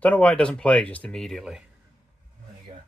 Don't know why it doesn't play just immediately. There you go.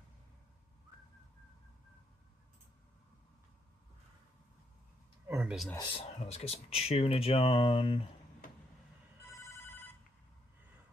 We're in business. Let's get some tunage on.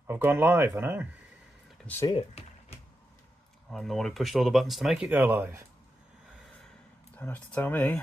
I've gone live, I know. I can see it. I'm the one who pushed all the buttons to make it go live. Don't have to tell me.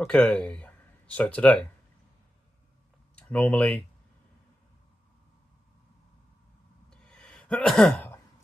Okay, so today, normally,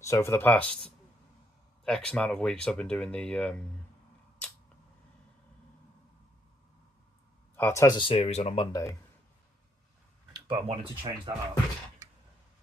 so for the past X amount of weeks I've been doing the Arteza series on a Monday, but I wanted to change that up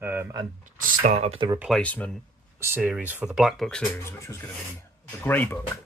and start up the replacement series for the Black Book series, which was going to be the Grey Book.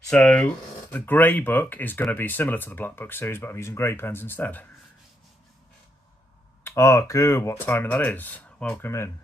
So the Grey Book is going to be similar to the Black Book series, but I'm using grey pens instead. Oh, cool. What timing that is. Welcome in.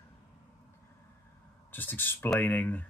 Just explaining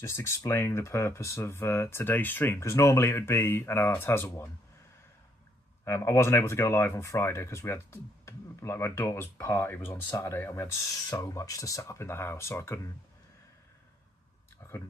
the purpose of today's stream, because normally it would be an Arteza one. I wasn't able to go live on Friday because we had, like, my daughter's party was on Saturday and we had so much to set up in the house, so I couldn't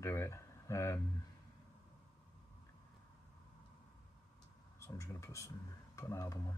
do it. So I'm just going to put an album on.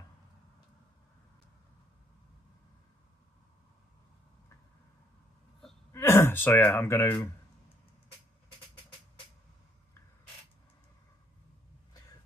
So yeah, I'm going to.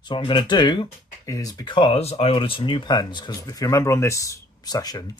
So what I'm going to do is, because I ordered some new pens, because if you remember on this session,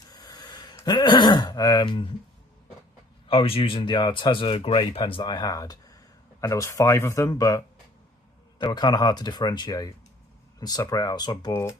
I was using the Arteza grey pens that I had, and there was 5 of them, but they were kind of hard to differentiate and separate out, so I bought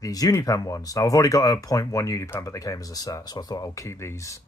these Unipen ones. Now I've already got a 0.1 Unipen, but they came as a set, so I thought I'll keep these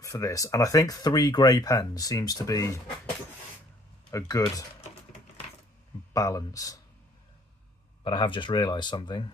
for this. And I think 3 grey pens seems to be a good balance. But I have just realised something.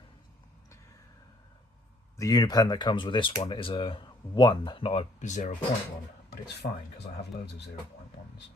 The Unipen that comes with this one is a 1, not a 0.1, but it's fine because I have loads of 0.1s.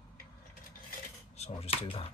So I'll just do that.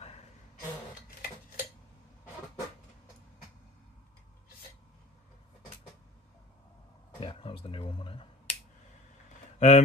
Yeah, that was the new one, wasn't it?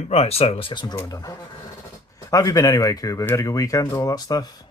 Right, so let's get some drawing done. How have you been anyway, Coob? Have you had a good weekend, all that stuff?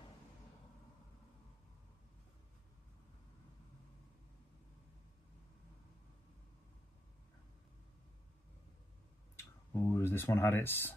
Ooh, has this one had its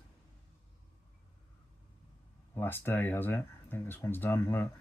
last day, has it? I think this one's done, look.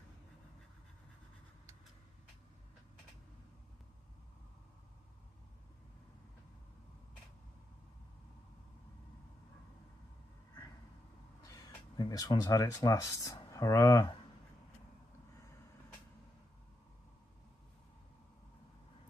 I think this one's had its last hurrah.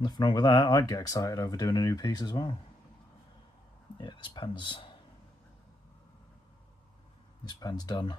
Nothing wrong with that. I'd get excited over doing a new piece as well. Yeah, this pen's done.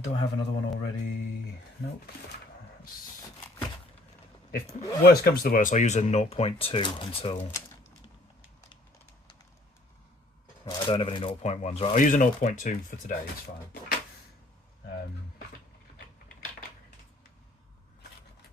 Do I have another one already? Nope. If worst comes to the worst, I'll use a 0.2 until... Right, I don't have any 0.1s. Right, I'll use a 0.2 for today, it's fine.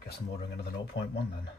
Guess I'm ordering another 0.1 then.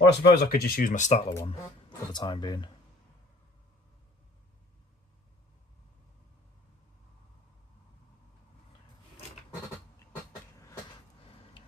Or I suppose I could just use my Statler one for the time being.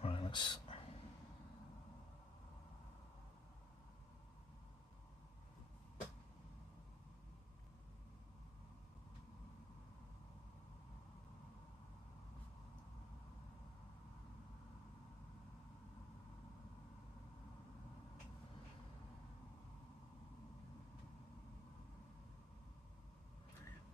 Right, let's...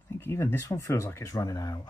I think even this one feels like it's running out.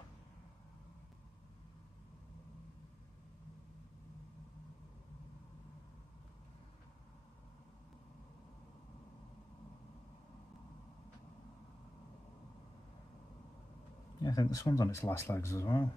Yeah, I think this one's on its last legs as well.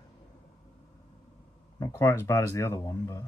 Not quite as bad as the other one, but...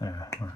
Yeah, right.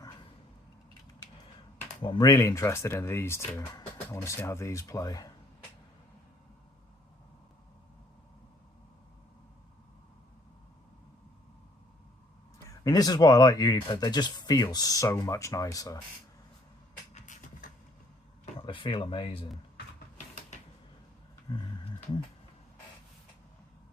Well, I'm really interested in these two. I want to see how these play. I mean, this is why I like Uniped. They just feel so much nicer. Like, they feel amazing.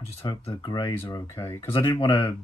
I just hope the greys are okay, because I didn't want to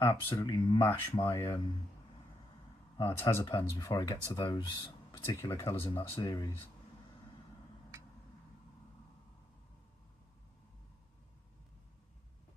absolutely mash my Arteza pens before I get to those particular colours in that series.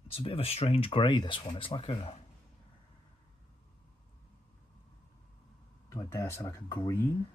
It's a bit of a strange grey, this one. It's like a... do I dare say like a green?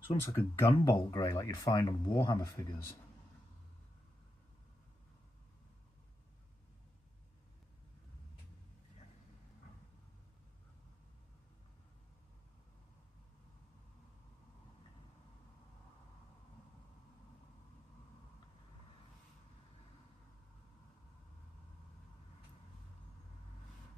It's almost like a gunbolt grey, like you'd find on Warhammer figures.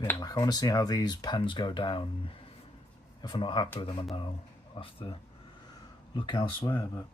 Yeah, like I want to see how these pens go down. If I'm not happy with them, and then I'll have to look elsewhere. But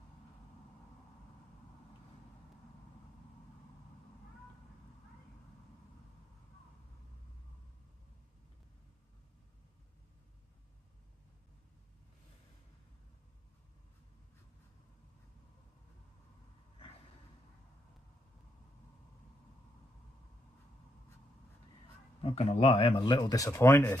not gonna lie, I'm a little disappointed.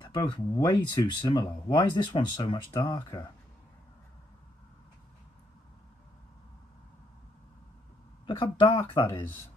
They're both way too similar. Why is this one so much darker? Look how dark that is.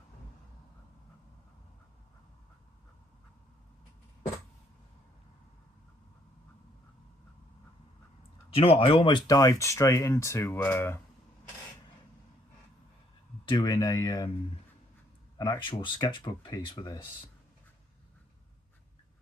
Do you know what? I almost dived straight into doing an actual sketchbook piece with this,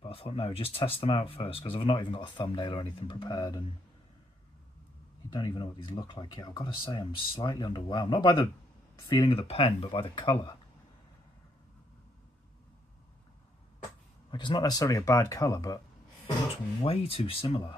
but I thought no, just test them out first, because I've not even got a thumbnail or anything prepared, and you don't even know what these look like yet. I've got to say I'm slightly underwhelmed, not by the feeling of the pen, but by the colour. Like, it's not necessarily a bad colour, but it looks way too similar.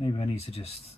Maybe I need to just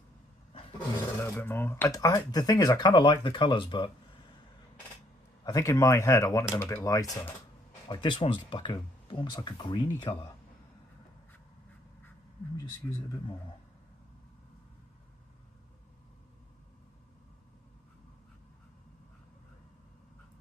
use it a little bit more. The thing is, I kind of like the colours, but I think in my head I wanted them a bit lighter. Like this one's like almost like a greeny colour. Let me just use it a bit more.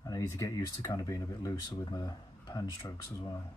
And I need to get used to kind of being a bit looser with my pen strokes as well.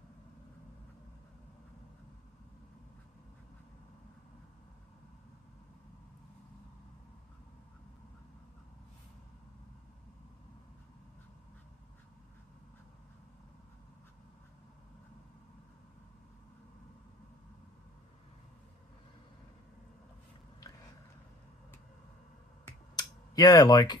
Yeah, like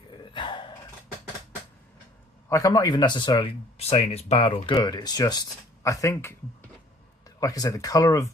I'm not even necessarily saying it's bad or good. It's just, I think, like I said, the colour of...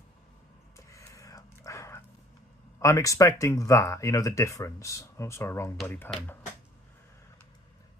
I'm expecting that, you know, the difference. Oh, sorry, wrong bloody pen.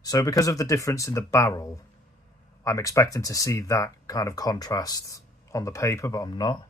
So because of the difference in the barrel, I'm expecting to see that kind of contrast on the paper, but I'm not.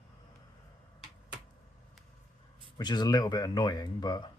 Which is a little bit annoying, but...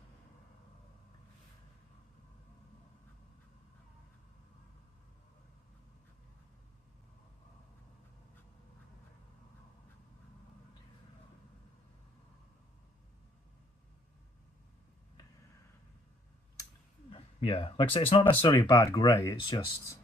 yeah, like I say, it's not necessarily a bad grey, it's just...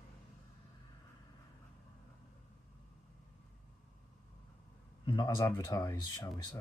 not as advertised, shall we say.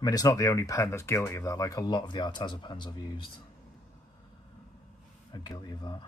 I mean, it's not the only pen that's guilty of that. Like, a lot of the Arteza pens I've used are guilty of that.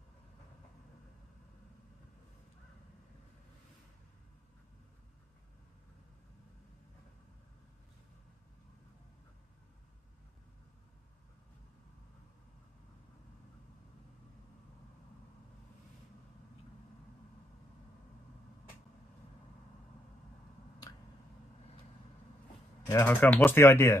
Yeah, how come? What's the idea?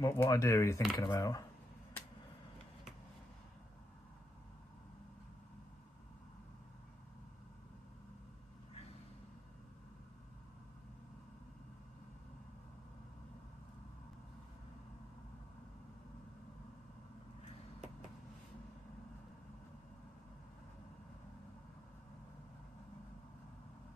What idea are you thinking about?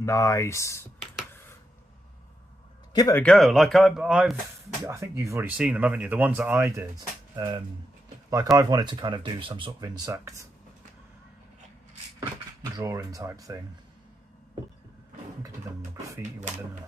Nice. Give it a go. Like I think you've already seen them, haven't you? The ones that I did. Like I've wanted to kind of do some sort of insect drawing type thing. I think I did them graffiti one, didn't I?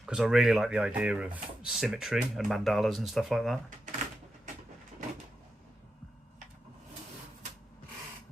Because I really like the idea of symmetry and mandalas and stuff like that.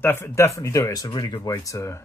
Definitely do it. It's a really good way to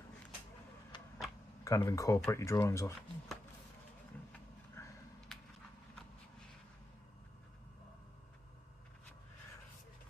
kind of incorporate your drawings off.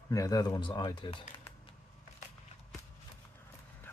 Yeah, they're the ones that I did.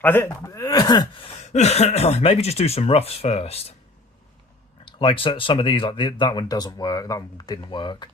I think maybe just do some roughs first. Like some of these, like that one doesn't work. That one didn't work.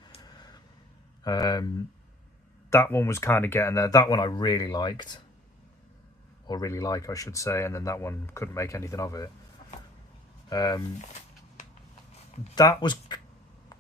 That one was kind of getting there. That one I really liked. Or really like, I should say, and then that one couldn't make anything of it. That was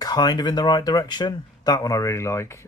kind of in the right direction. That one I really like.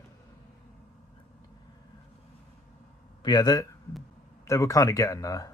But yeah, they were kind of getting there.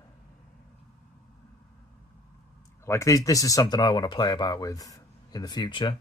Like this is something I want to play about with in the future.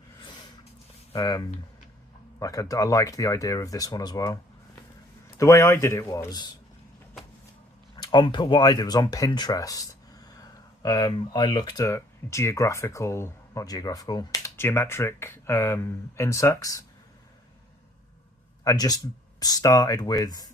Like I liked the idea of this one as well. The way I did it was, what I did was on Pinterest. I looked at geometric insects, and just started with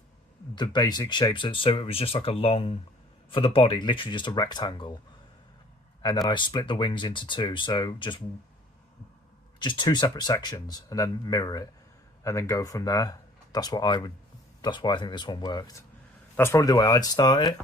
the basic shapes. So it was just like a long, for the body, literally just a rectangle, and then I split the wings into two. So just two separate sections, and then mirror it, and then go from there. That's why I think this one worked. That's probably the way I'd start it,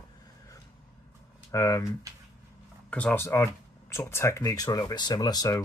because our sort of techniques are a little bit similar. So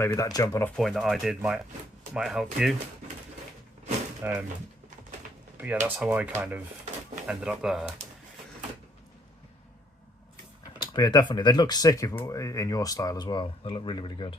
maybe that jumping off point that I did might help you. But yeah, that's how I kind of ended up there. But yeah, definitely, they'd look sick in your style as well. They look really, really good.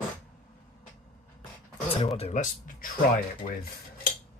I'll tell you what I'll do. Let's try it with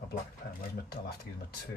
a black pen. I'll have to use my 2.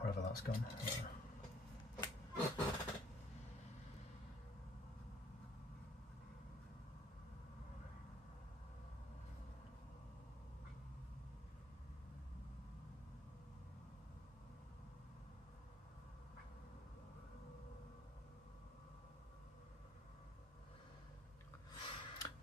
Wherever that's gone.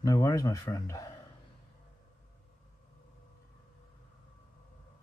No worries, my friend.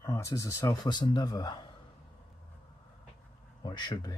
Oh, it is a selfless endeavour. Or it should be.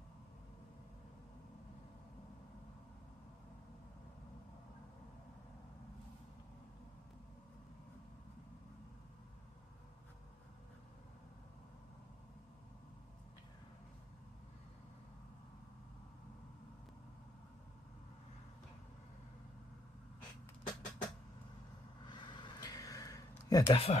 Yeah, defo.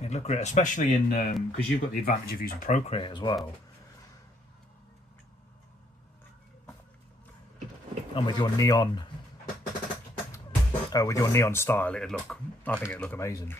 Yeah, look great, especially in because you've got the advantage of using Procreate as well, and with your neon style, it'd look. I think it'd look amazing.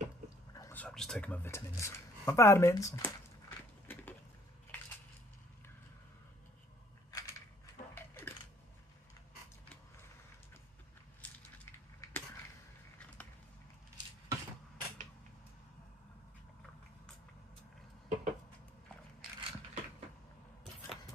So I'm just taking my vitamins. My vitamins.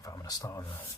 I'm going to start on that.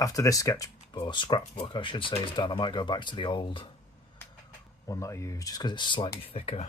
After this sketch or scrapbook, I should say, is done, I might go back to the old one that I used just because it's slightly thicker.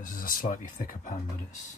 This is a slightly thicker pan, but it's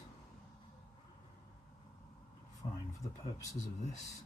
fine for the purposes of this.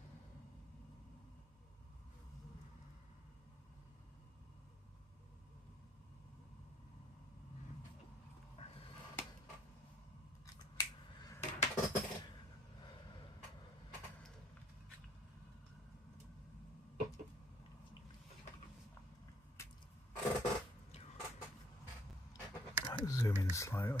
slightly.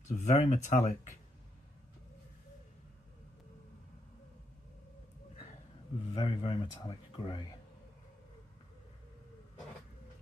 It's a very metallic, very, very metallic grey.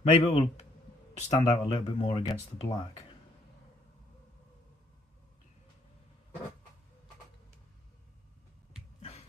Maybe it will stand out a little bit more against the black.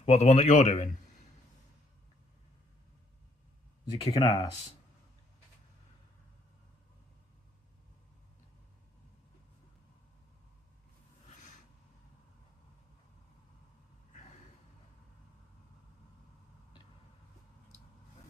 What, the one that you're doing? Is it kicking ass?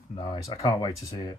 Nice, I can't wait to see it.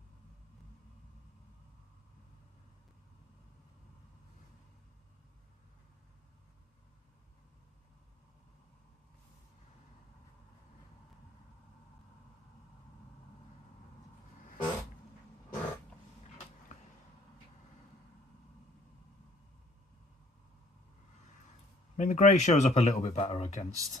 I mean, the grey shows up a little bit better against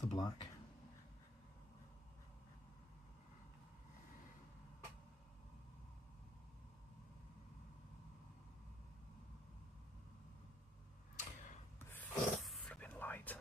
the black. Flipping light.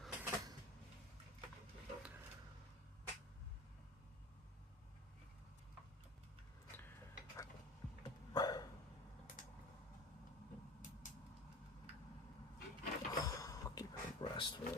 Keep it rest really.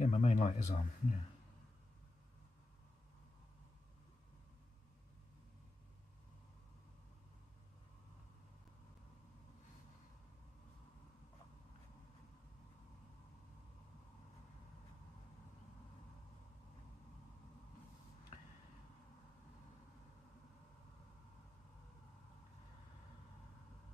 Yeah, my main light is on. Yeah.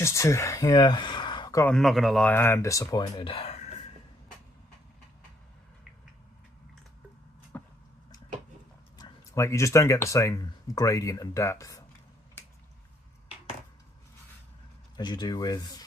just too, yeah, God, I'm not gonna lie, I am disappointed. Like, you just don't get the same gradient and depth as you do with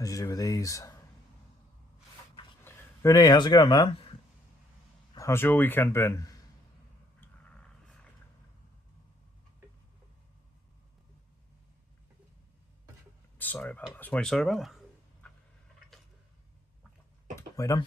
these. Rooney, how's it going, man? How's your weekend been? Sorry about that. What are you sorry about? Wait, done.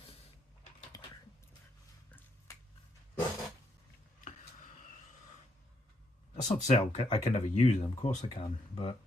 That's not to say I can never use them. Of course I can, but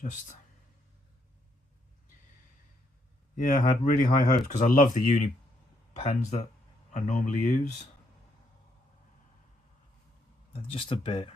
just, yeah, I had really high hopes because I love the uni pens that I normally use. They're just a bit.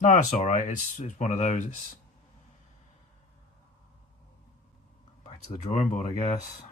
No, it's all right. It's one of those. It's back to the drawing board, I guess.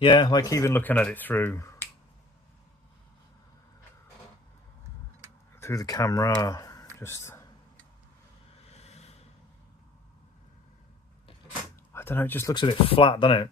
Yeah, like even looking at it through the camera, just, I don't know, it just looks a bit flat, doesn't it?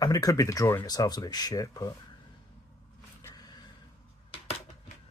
I mean, it could be the drawing itself's a bit shit, but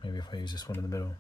maybe if I use this one in the middle.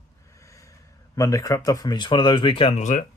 Monday crept up for me, just one of those weekends, was it?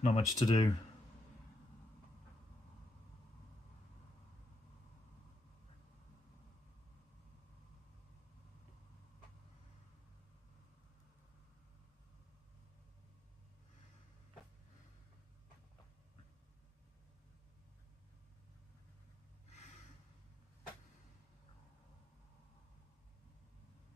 Not much to do.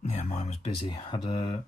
Yeah, mine was busy. Had a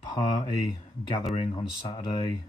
party gathering on Saturday.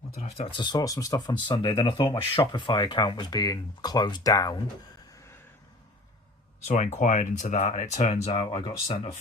What did I have to? I had to sort some stuff on Sunday. Then I thought my Shopify account was being closed down, so I inquired into that, and it turns out I got sent a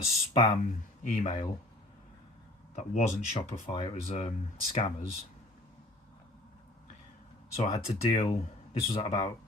spam email that wasn't Shopify. It was scammers. So I had to deal. This was at about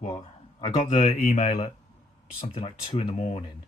what? I got the email at something like 2 in the morning,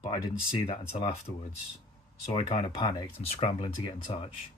but I didn't see that until afterwards. So I kind of panicked and scrambling to get in touch.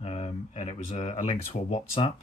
And it was a link to a WhatsApp.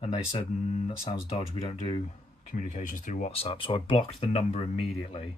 And they said, that sounds dodgy, we don't do communications through WhatsApp. So I blocked the number immediately.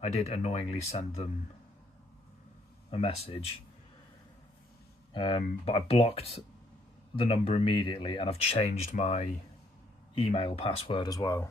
I did annoyingly send them a message. But I blocked the number immediately, and I've changed my email password as well.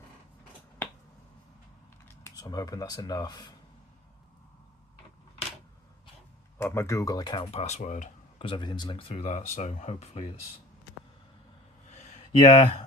So I'm hoping that's enough. I have my Google account password because everything's linked through that, so hopefully it's... Yeah.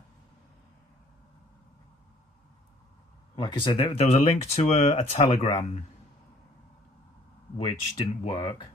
Like I said, there was a link to a Telegram which didn't work.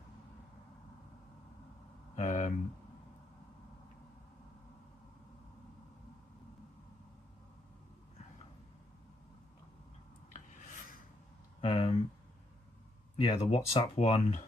Yeah, the WhatsApp one.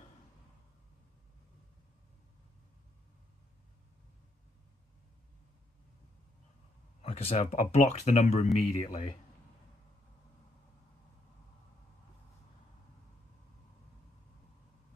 Like I said, I blocked the number immediately.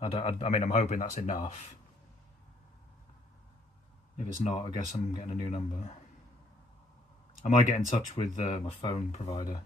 I mean, I'm hoping that's enough. If it's not, I guess I'm getting a new number. I might get in touch with my phone provider.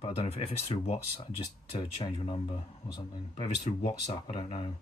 But I don't know if it's through WhatsApp, just to change my number or something. But if it's through WhatsApp, I don't know.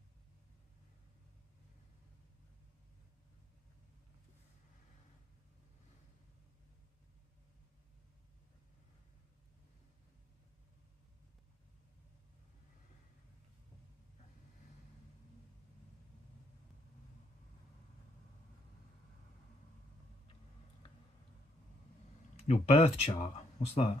Your birth chart? What's that?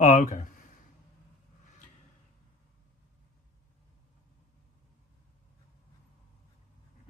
Oh, okay.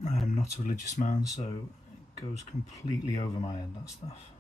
I'm not a religious man, so it goes completely over my head, that stuff.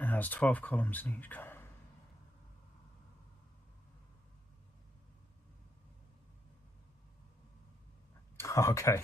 It has 12 columns in each column. Okay.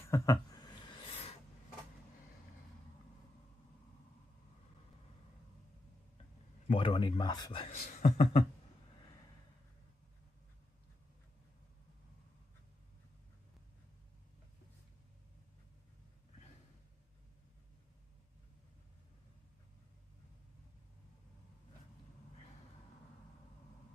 Why do I need math for this?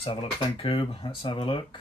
Let's have a look then, Coob. Let's have a look.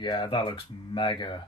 Yeah, that looks mega.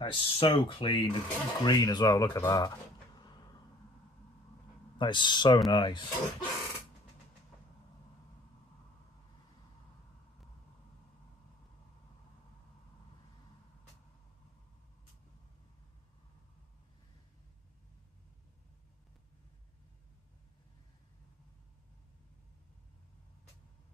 That is so clean. Green as well, look at that. That is so nice.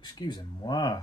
Excusez-moi.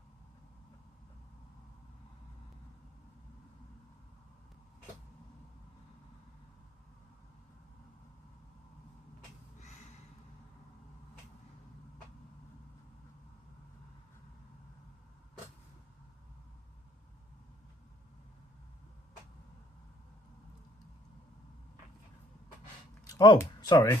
Oh, sorry.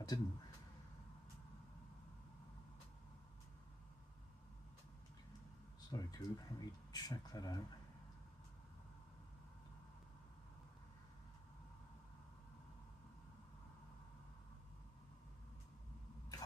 I didn't. Sorry, Coop. Let me check that out.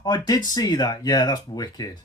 Oh, I did see that. Yeah, that's wicked.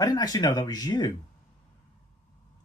I didn't actually know that was you.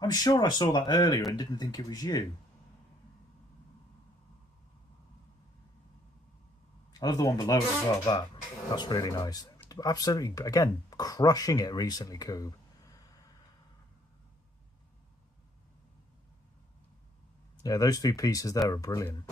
I'm sure I saw that earlier and didn't think it was you. I love the one below it as well. That's really nice. Absolutely, again, crushing it recently, Coob. Yeah, those few pieces there are brilliant.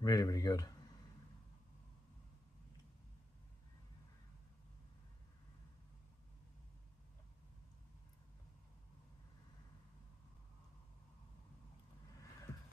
Really, really good.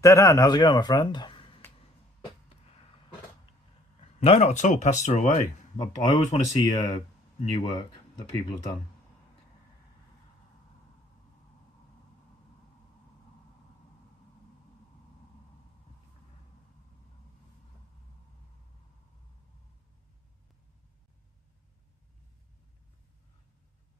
Dead Hand, how's it going, my friend? No, not at all. Pester away. I always want to see new work that people have done.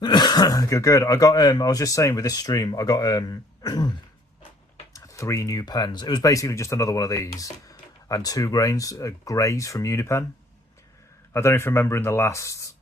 Good. I got. I was just saying with this stream, I got 3 new pens. It was basically just another one of these, and 2 greys from Unipen. I don't know if you remember in the last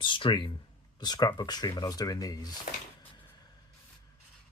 stream, the scrapbook stream, when I was doing these,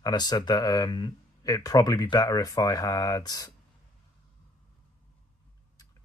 and I said that it'd probably be better if I had,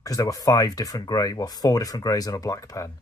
because there were 4 different greys and a black pen,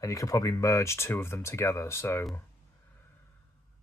and you could probably merge 2 of them together, so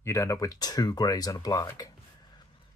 you'd end up with 2 greys and a black.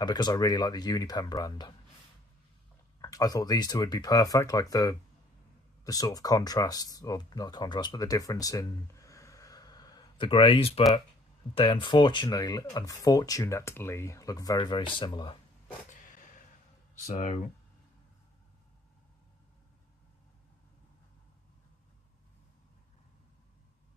And because I really like the Unipen brand, I thought these 2 would be perfect, like the sort of contrast, or not contrast, but the difference in the greys, but they unfortunately look very, very similar. So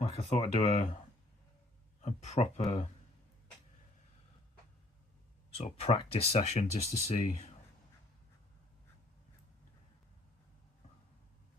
like I thought I'd do a proper sort of practice session just to see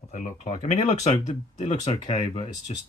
what they look like. I mean, it looks okay, but it's just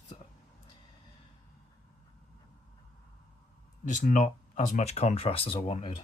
not as much contrast as I wanted.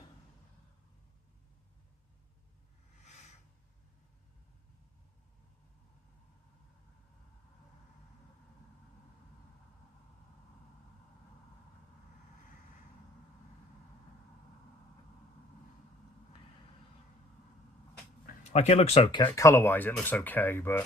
Like, it looks okay, colour-wise it looks okay, but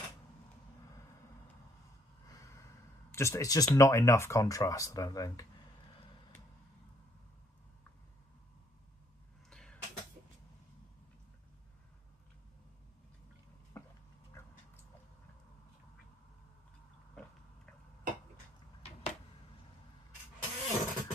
it's just not enough contrast, I don't think.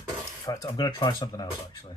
In fact, I'm going to try something else actually.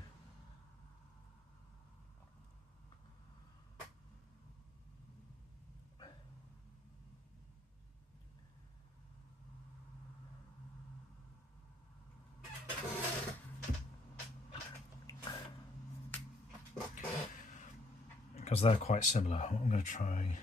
Because they're quite similar. I'm going to try.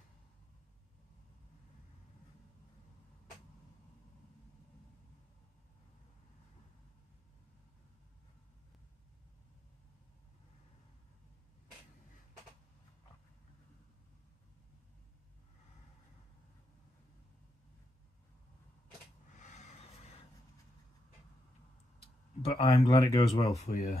But I'm glad it goes well for you,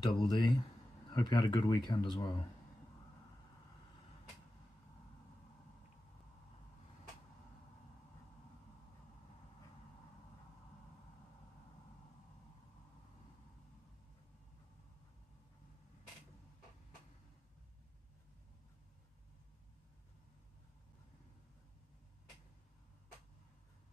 Double D. Hope you had a good weekend as well.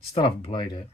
Still haven't played it.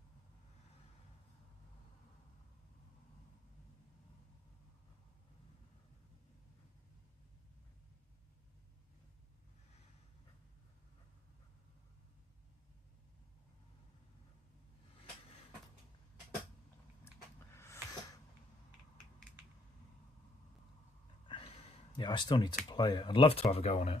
Yeah, I still need to play it. I'd love to have a go on it.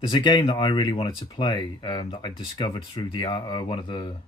There's a game that I really wanted to play that I discovered through the one of the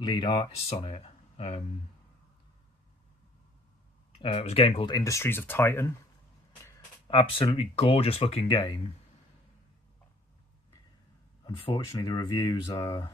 lead artists on it. It was a game called Industries of Titan. Absolutely gorgeous looking game. Unfortunately, the reviews are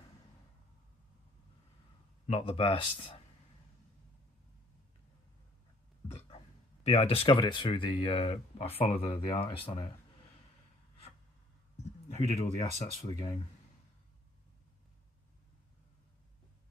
not the best. But yeah, I discovered it through the I follow the artist on it, who did all the assets for the game.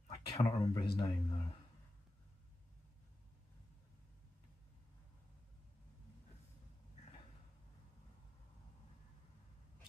I cannot remember his name though.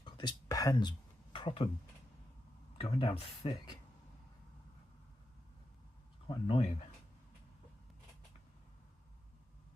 God, this pen's proper going down thick. It's quite annoying.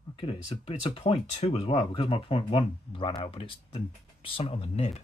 Look at it. It's a 0.2 as well, because my 0.1 ran out, but it's something on the nib.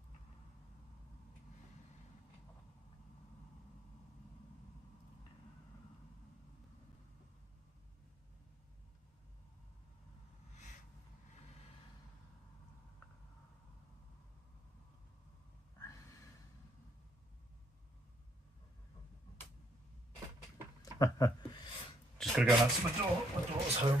Just gotta go and answer my door. My daughter's home.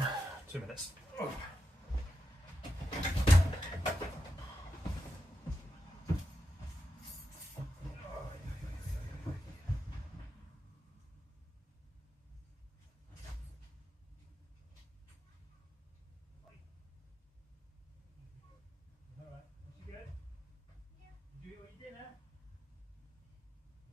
2 minutes. Oh.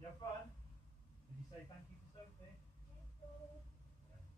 You have fun? Did you say thank you to Sophie? Yeah.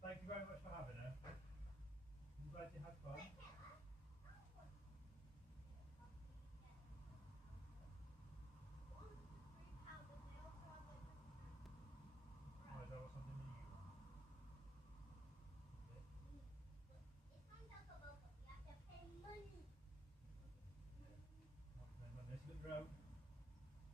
Thank you very much for having her. I'm glad you had fun.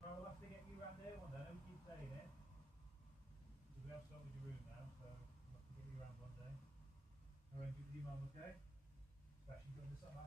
I'll have to get you around here one day. I know you keep saying it. We have sorted your room now, so we'll have to get you around one day. Arrange it with your mum, okay? Especially during the summer.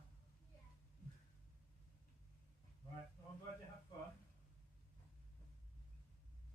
Right, well, I'm glad you had fun.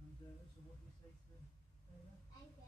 And so what do you say to Taylor? Thank you.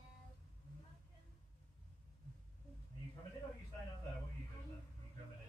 Are you coming in or are you staying up there? What are you doing then? Are you coming in?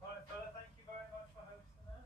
Alright fella, thank you very much for hosting her.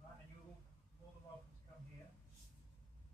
Right, and you're more than welcome to come here.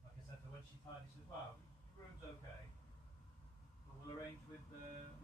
Like I said, when she tidies as well, the room's okay. But we'll arrange with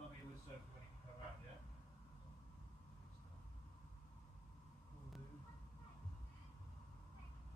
Mummy and with Sophie when he can come around, yeah?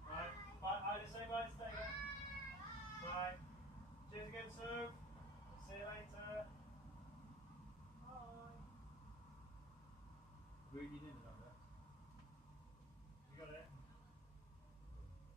Right, bye. I just say bye to Taylor. Bye. Cheers again, Sue. See you later. Bye. Bring your dinner down there. You got it?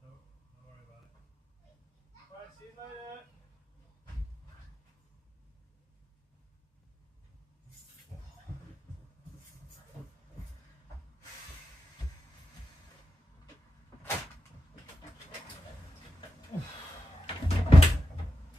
No, don't worry about it. Right, see you later.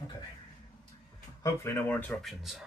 Okay. Hopefully no more interruptions.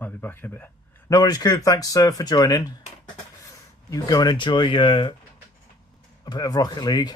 Might be back in a bit. No worries, Coop. Thanks for joining. You go and enjoy a bit of Rocket League.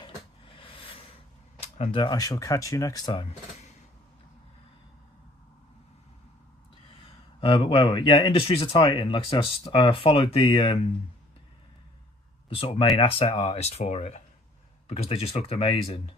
And I shall catch you next time. But where were we? Yeah, Industries of Titan. Like I said, I followed the sort of main asset artist for it because they just looked amazing.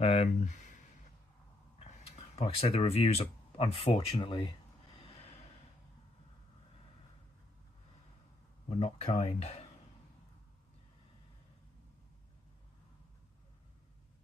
Like I said, the reviews are unfortunately were not kind.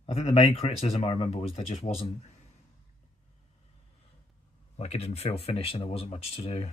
I think the main criticism I remember was there just wasn't, like, it didn't feel finished and there wasn't much to do.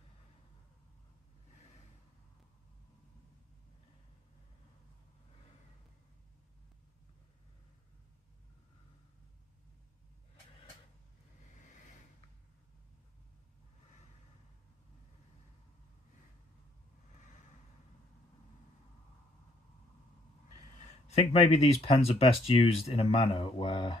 think maybe these pens are best used in a manner where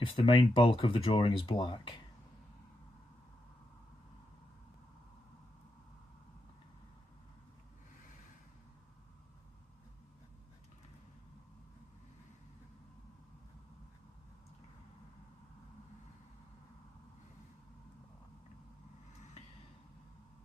if the main bulk of the drawing is black,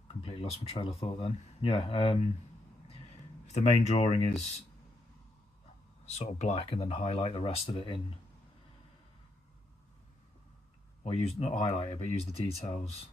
completely lost my trail of thought then. Yeah, if the main drawing is sort of black and then highlight the rest of it in, or use, not highlight it, but use the details.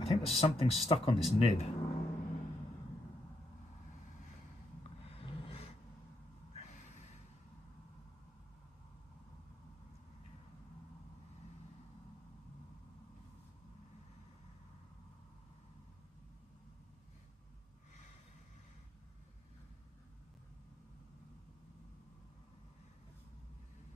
I think there's something stuck on this nib.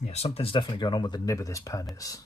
Yeah, something's definitely going on with the nib of this pen. It's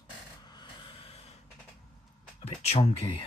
a bit chunky.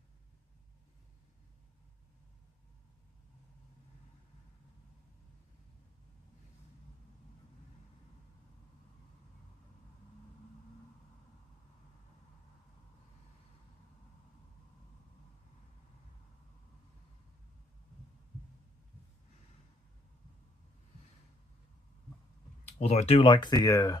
Although I do like the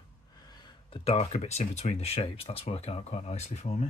darker bits in between the shapes. That's working out quite nicely for me.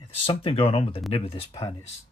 Yeah, there's something going on with the nib of this pen. It's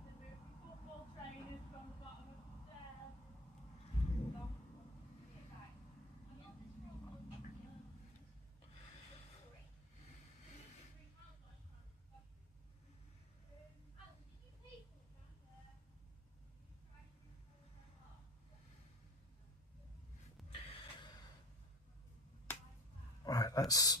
let's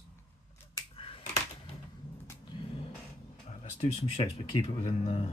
do some shapes, but keep it within the.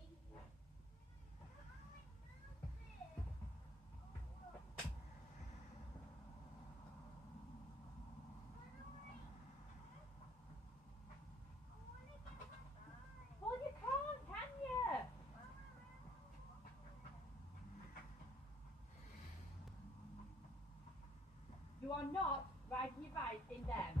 you're not riding your bike in them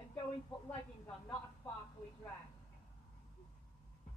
and go and put leggings on, not a sparkly dress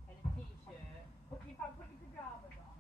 and a t-shirt. Put your pyjamas on.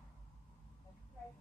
And train.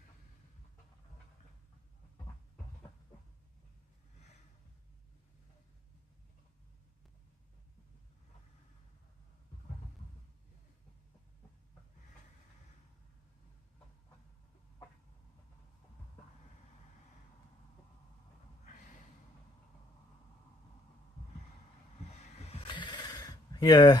Yeah,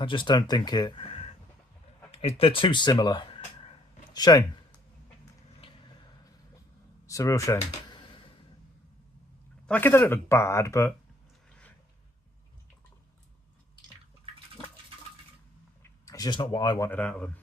I just don't think they're too similar. Shame. It's a real shame. Like, they don't look bad, but it's just not what I wanted out of them.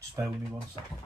Just bear with me 1 second.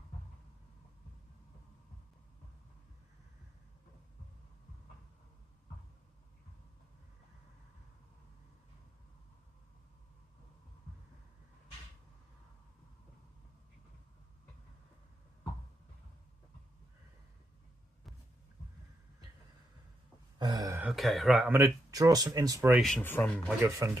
Okay, right, I'm going to draw some inspiration from my good friend,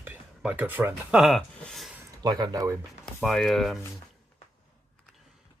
like I know him, my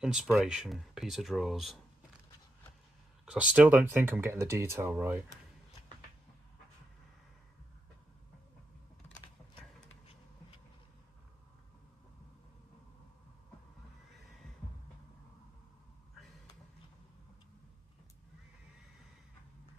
inspiration piece of drawers, because I still don't think I'm getting the detail right.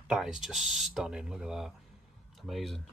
That is just stunning, look at that, amazing.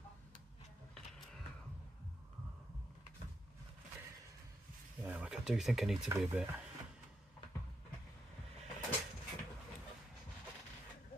Yeah, like I do think I need to be a bit...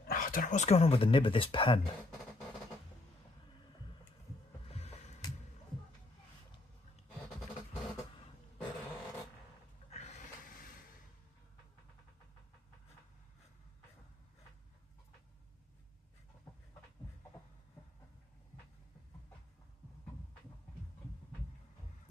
I don't know what's going on with the nib of this pen.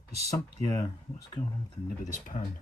There's some, yeah, what's going on with the nib of this pan?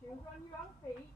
Shoes on your own feet.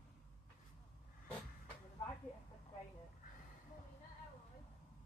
With a right bit of trainers.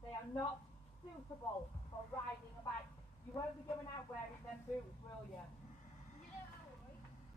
They are not suitable for riding a bike. You won't be going out wearing them boots, will you?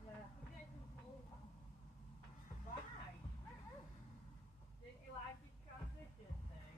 Yeah. Why? Didn't you like his transition thing?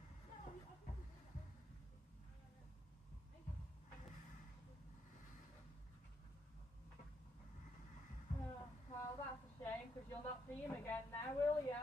Oh, well, that's a shame because you'll not see him again now, will you?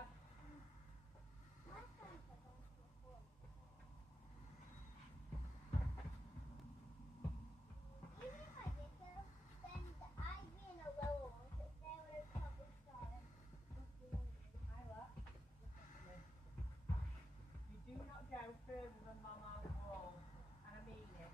You do not go further than Mama's wall, and I mean it.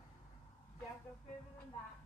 You don't go further than that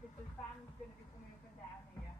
because the fan's going to be coming up and down here.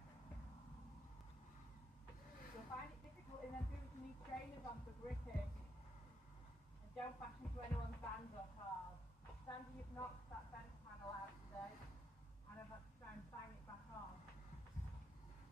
You'll find it difficult in them boots and these trainers on for gripping. And don't bash into anyone's vans or cars. Sandy, you've knocked that fence panel out today, and I've had to try and bang it back on.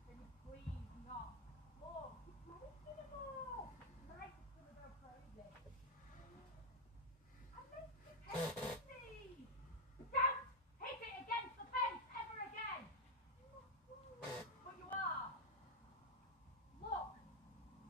Can you please not? Look, you're breaking them all! Mike's going to go crazy. I meant to hit me! Don't hit it against the fence ever again! But you are. Look,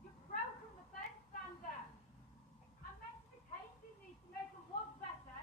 you've broken the fence, Sander. I'm meant to be painting these to make them look better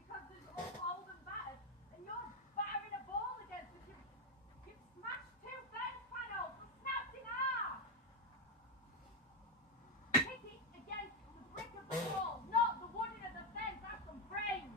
because they're all old and battered, and you're battering a ball against it. You've smashed 2 fence panels. We're snapped in half. Hit it against the brick of the wall, not the wooding of the fence. Have some brains.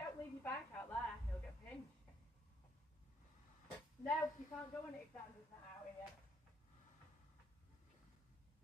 Don't leave your bike out there, you'll get pinched. No, you can't go on it if Sandra's not out here. I'm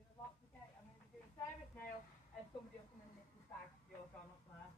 going to lock the gate. I'm going to do a service nail and somebody will come and nick his bag if you're gone up there.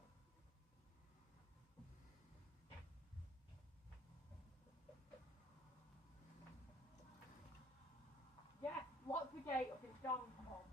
Yeah, lock the gate up, it's John's mum.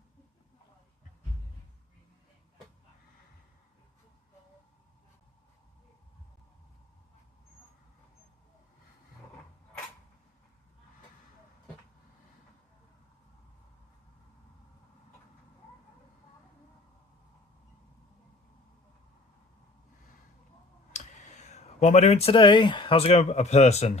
What am I doing today? How's it going, a person?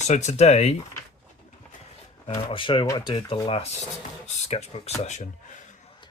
So today, I'll show you what I did the last sketchbook session.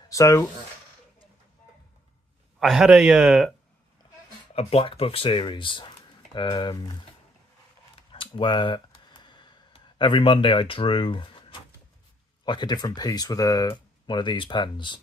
So I had a black book series where every Monday I drew like a different piece with one of these pens,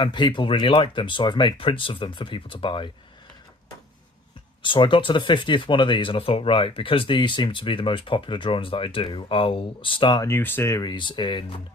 and people really liked them, so I've made prints of them for people to buy. So I got to the 50th one of these and I thought, right, because these seem to be the most popular drawings that I do, I'll start a new series in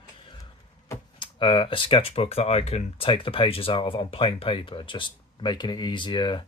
a sketchbook that I can take the pages out of on plain paper, just making it easier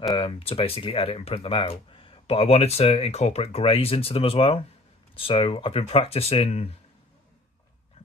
to basically edit and print them out. But I wanted to incorporate greys into them as well. So I've been practicing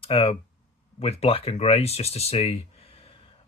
with black and greys just to see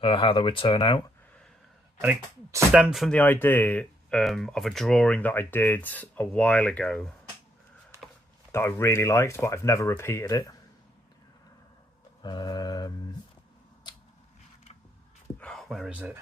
how they would turn out. And it stemmed from the idea of a drawing that I did a while ago that I really liked, but I've never repeated it. Where is it?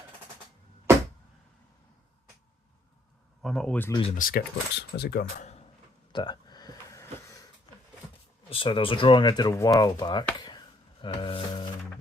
Why I'm not always losing the sketchbooks. Where's it gone? There. So there was a drawing I did a while back. Where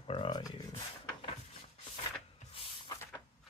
are you?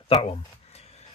That one.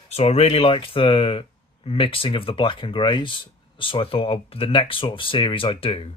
So I really liked the mixing of the black and greys. So I thought the next sort of series I do,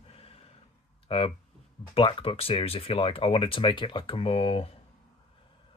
black book series if you like, I wanted to make it like a more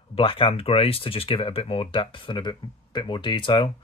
black and greys to just give it a bit more depth and a bit more detail.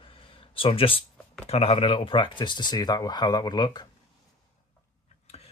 So I'm just kind of having a little practice to see how that would look.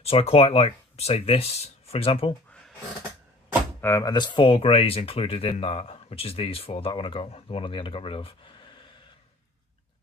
So I quite like, say, this, for example. And there's 4 greys included in that, which is these 4. That one the one on the end I got rid of.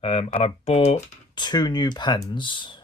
And I bought 2 new pens,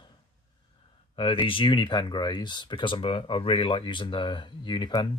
these uni pen greys, because I really like using the uni pen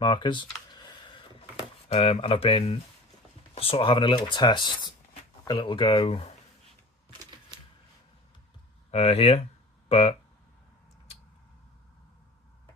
markers. And I've been sort of having a little test, a little go here, but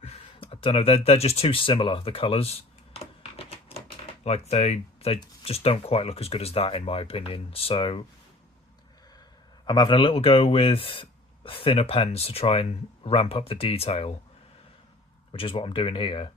I don't know, they're just too similar, the colours. Like they just don't quite look as good as that in my opinion. So I'm having a little go with thinner pens to try and ramp up the detail, which is what I'm doing here.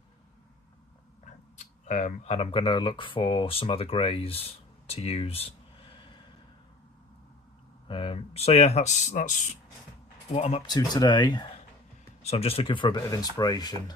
And I'm going to look for some other greys to use. So yeah, that's what I'm up to today. So I'm just looking for a bit of inspiration.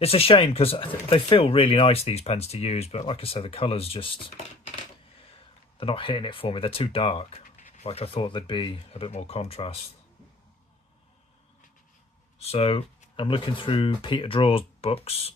It's a shame because they feel really nice, these pens to use, but like I said, the colours just, they're not hitting it for me. They're too dark. Like I thought there'd be a bit more contrast. So I'm looking through Peter Draw's books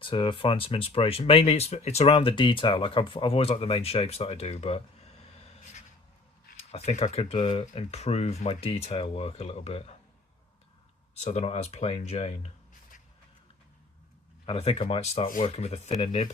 to find some inspiration. Mainly it's around the detail. Like I've always liked the main shapes that I do, but I think I could improve my detail work a little bit so they're not as plain Jane. And I think I might start working with a thinner nib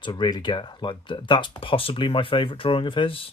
to really get, like, that's possibly my favourite drawing of his.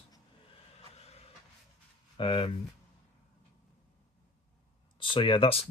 So yeah, that's,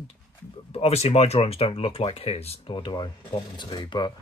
obviously my drawings don't look like his, nor do I want them to be, but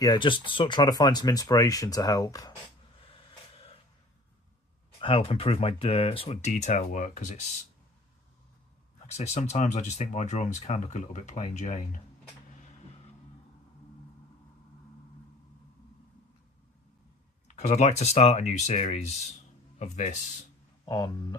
yeah, just sort of trying to find some inspiration to help improve my sort of detail work, because it's, like I say, sometimes I just think my drawings can look a little bit plain Jane. Because I'd like to start a new series of this on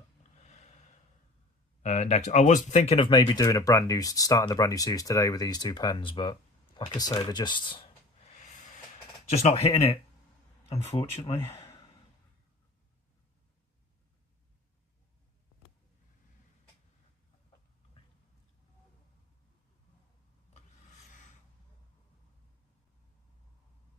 next. I was thinking of maybe doing starting the brand new series today with these 2 pens, but like I say, they're just not hitting it, unfortunately.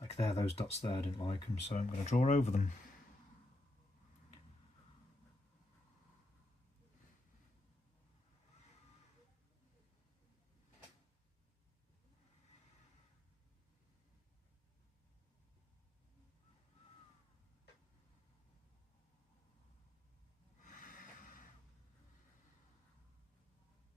Like there, those dots there, I didn't like them, so I'm going to draw over them.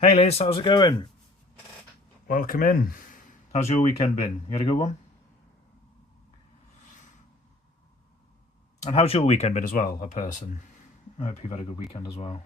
Hey Liz, how's it going? Welcome in. How's your weekend been? You had a good one? And how's your weekend been as well, a person? I hope you've had a good weekend as well.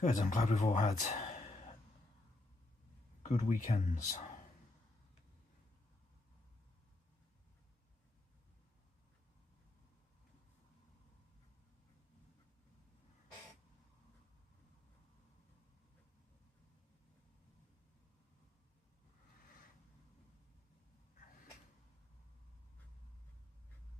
Good, I'm glad we've all had good weekends.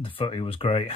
The footy was great.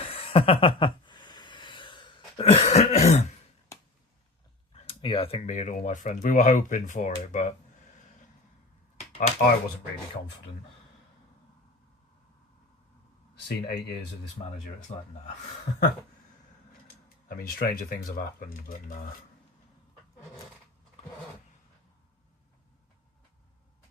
Yeah, I think me and all my friends, we were hoping for it, but I wasn't really confident. Seen 8 years of this manager, it's like, nah. I mean, stranger things have happened, but nah.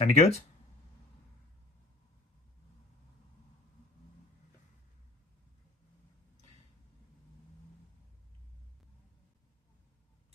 Any good?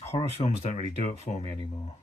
Horror films don't really do it for me anymore.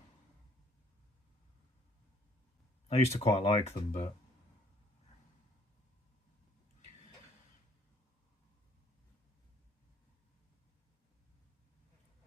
I used to quite like them, but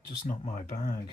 just not my bag.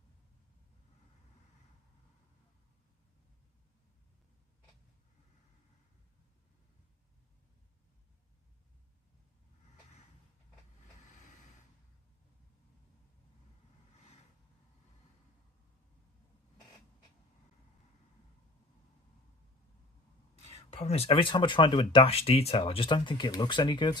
Problem is, every time I try and do a dash detail, I just don't think it looks any good.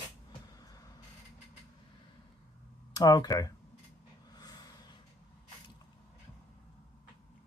Oh, okay.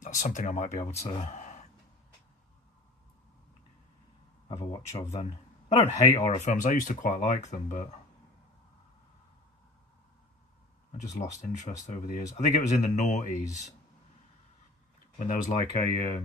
That's something I might be able to have a watch of then. I don't hate horror films, I used to quite like them, but I just lost interest over the years. I think it was in the noughties when there was like it's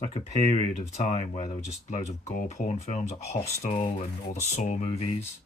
like a period of time where there were just loads of gore porn films, like Hostel and all the Saw movies.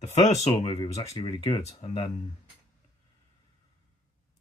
The first Saw movie was actually really good, and then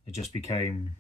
it just became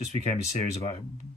a series about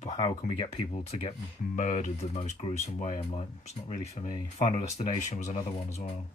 how can we get people to get murdered the most gruesome way. I'm like, it's not really for me. Final Destination was another one as well.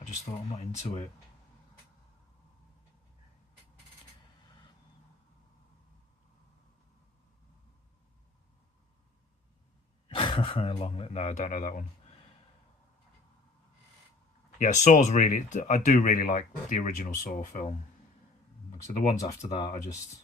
I just thought, I'm not into it. No, I don't know that one. Yeah, Saw's really, I do really like the original Saw film. So the ones after that are just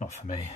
not for me.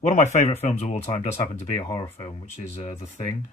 One of my favourite films of all time does happen to be a horror film, which is The Thing.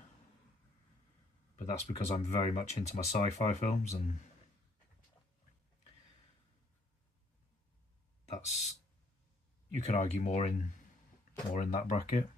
But that's because I'm very much into my sci-fi films, and that's, you could argue, more in that bracket.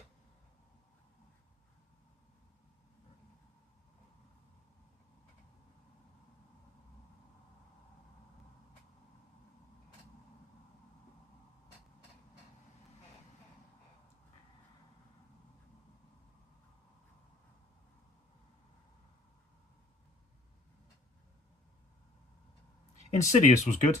Insidious was good.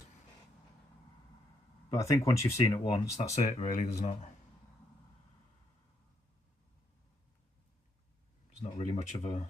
But I think once you've seen it once, that's it really. There's not really much of a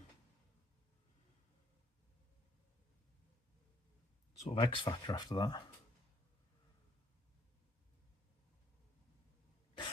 sort of X factor after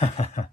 that.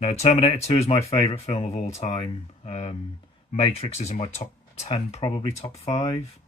No, Terminator 2 is my favourite film of all time. Matrix is in my top 10, probably top 5.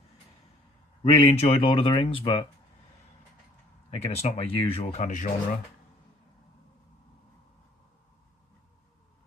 Really enjoyed Lord of the Rings, but again, it's not my usual kind of genre.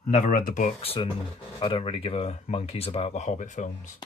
Never read the books, and I don't really give a monkeys about the Hobbit films.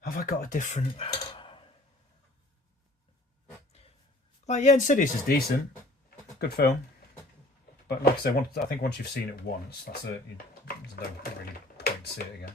Have I got a different... Like, yeah, Insidious is decent. Good film. But like I say, I think once you've seen it once, that's it. There's no really point to see it again.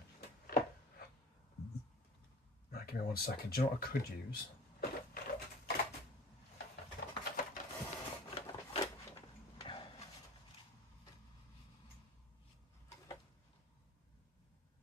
Right, give me 1 second. Do you know what I could use?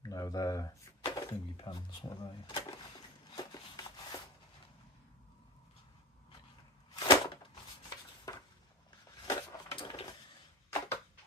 No, they're thingy pens. What are they?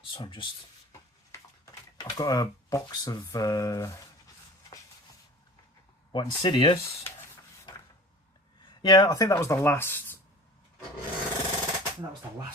So I've got a box of what, Insidious? Yeah, I think that was the last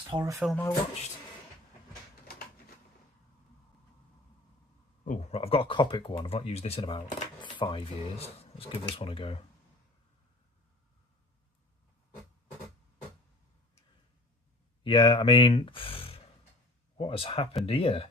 horror film I watched. Oh, right, I've got a Copic one. I've not used this in about 5 years. Let's give this one a go. Yeah, I mean, what has happened here?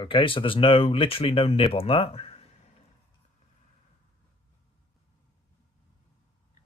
Okay, so there's literally no nib on that.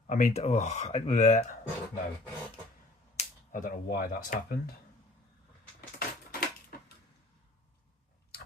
I mean, no. I don't know why that's happened.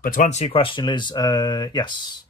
But to answer your question, Liz, yes.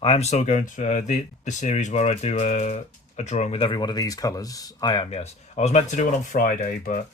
I am still going through the series where I do a drawing with every one of these colours. I am, yes. I was meant to do one on Friday, but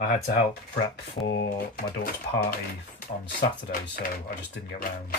I had to help prep for my daughter's party on Saturday, so I just didn't get round.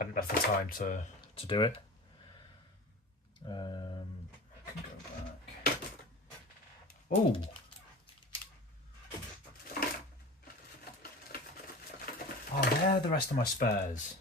I didn't have the time to do it. I can go back. Oh! Oh, they're the rest of my spares.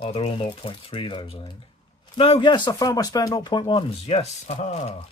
Oh, they're all 0.3 those, I think. No, yes, I found my spare 0.1s. Yes, haha.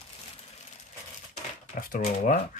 After all that.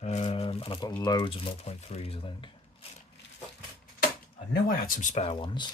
And I've got loads of 0.3s, I think. I knew I had some spare ones.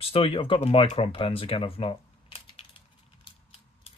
Still, I've got the Micron pens. Again, I've not...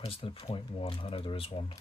Where's the 0.1? I know there is one.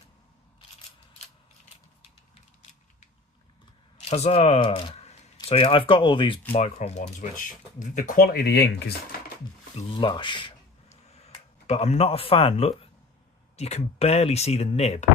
Huzzah! So yeah, I've got all these Micron ones, which the quality of the ink is lush. But I'm not a fan. Look, you can barely see the nib.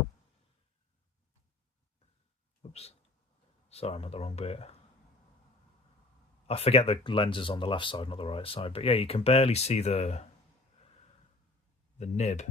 Oops. Sorry, I'm at the wrong bit. I forget the lens is on the left side, not the right side. But yeah, you can barely see the nib.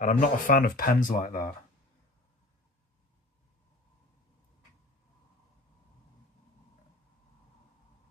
And I'm not a fan of pens like that.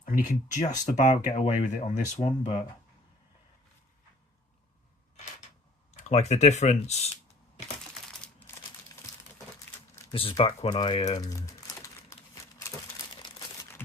I mean, you can just about get away with it on this one, but... Like, the difference... This is back when I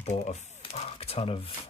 bought a fuck ton of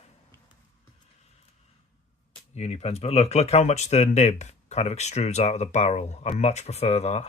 uni pens. But look how much the nib kind of extrudes out of the barrel. I much prefer that.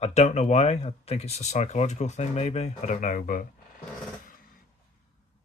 I don't know why. I think it's a psychological thing, maybe. I don't know, but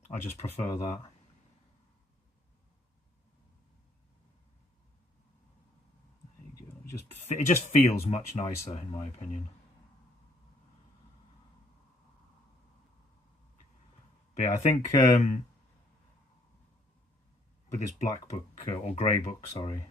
I just prefer that. There you go. It just feels much nicer, in my opinion. But yeah, I think with this black book, or grey book, sorry,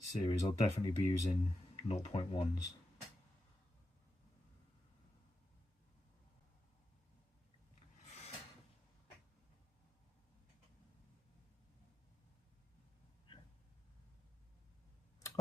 series, I'll definitely be using 0.1s.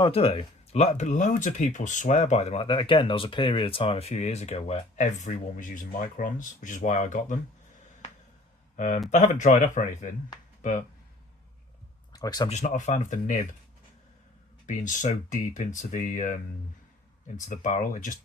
Oh, do they? But loads of people swear by them. Like that. Again, there was a period of time a few years ago where everyone was using microns, which is why I got them. They haven't dried up or anything, but like I said, I'm just not a fan of the nib being so deep into the barrel. It just,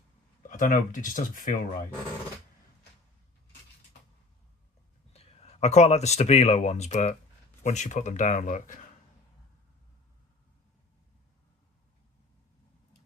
I don't know, it just doesn't feel right. I quite like the Stabilo ones, but once you put them down, look,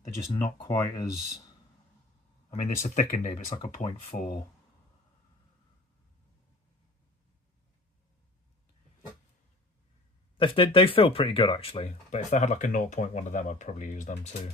they're just not quite as, I mean, it's a thicker nib, it's like a 0.4. They feel pretty good actually, but if they had like a 0.1 of them, I'd probably use them too.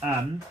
And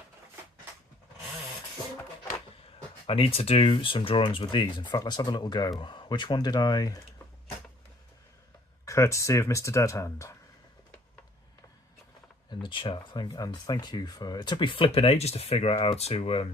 I need to do some drawings with these. In fact, let's have a little go. Which one did I? Courtesy of Mr. Deadhand in the chat. Thank you for. It took me flipping ages to figure out how to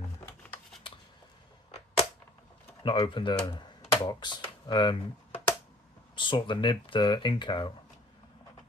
not open the box. Sort the ink out,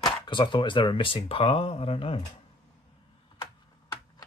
because I thought, is there a missing part? I don't know.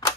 I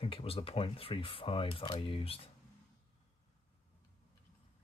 think it was the 0.35 that I used.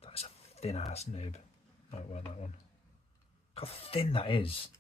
That's a thin ass nib. No, it weren't that one. Look how thin that is.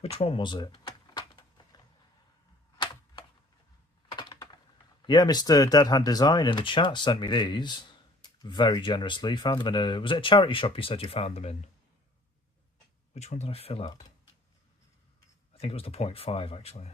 Which one was it? Yeah, Mr. Deadhand Design in the chat sent me these very generously. Found them in a, was it a charity shop you said you found them in? Which one did I fill up? I think it was the 0.5 actually.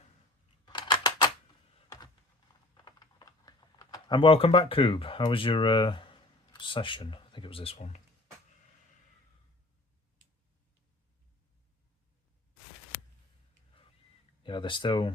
And welcome back, Coob. How was your session? I think it was this one. Yeah, they're still...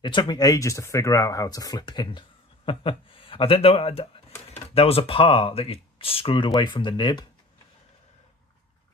It took me ages to figure out how to flip in. I think there was a part that you screwed away from the nib,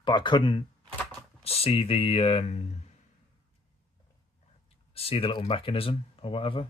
but I couldn't see the little mechanism or whatever.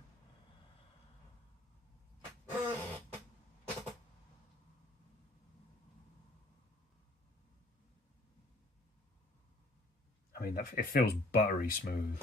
I mean, it feels buttery smooth.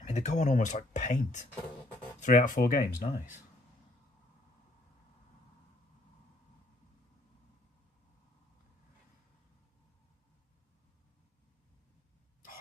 I mean, they go on almost like paint. 3 out of 4 games, nice.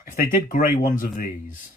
If they did grey ones of these,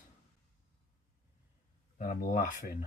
then I'm laughing.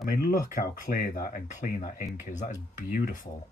I mean, look how clear that and clean that ink is. That is beautiful.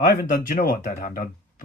I haven't done, do you know what, Deadhand?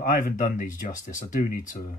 I haven't done these justice. I do need to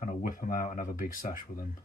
kind of whip them out and have a big sesh with them.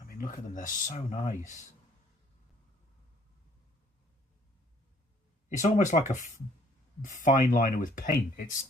I mean, look at them. They're so nice. It's almost like a fine liner with paint. It's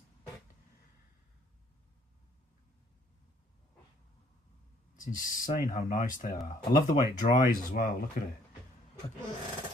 insane how nice they are. I love the way it dries as well. Look at it.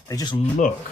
They just look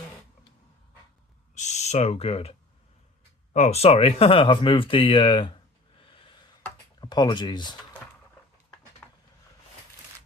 so good. Oh, sorry. I've moved the... apologies.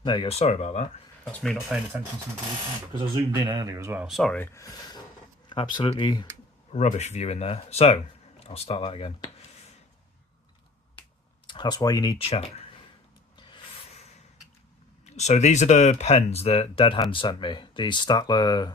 There you go. Sorry about that. That's me not paying attention to the because I zoomed in earlier as well. Sorry. Absolutely rubbish view in there. So, I'll start that again. That's why you need chat. So these are the pens that Deadhand sent me. These Statler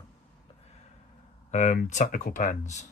technical pens.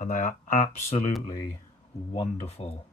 And they are absolutely wonderful.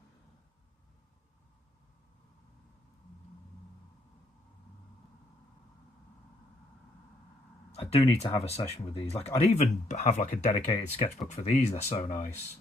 I do need to have a session with these. Like, I'd even have like a dedicated sketchbook for these. They're so nice.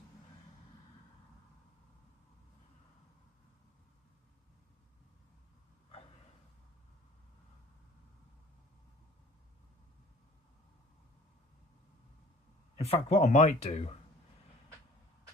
In fact, what I might do,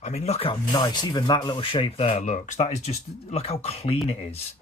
I mean, look how nice even that little shape there looks. That is just, look how clean it is.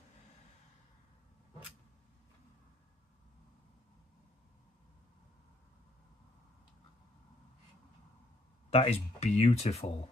That is beautiful.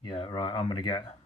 Yeah, right, I'm going to get...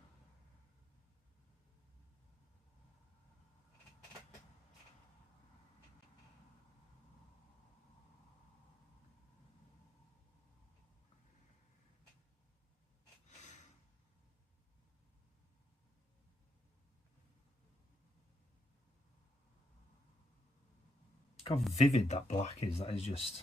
Look how vivid that black is. That is just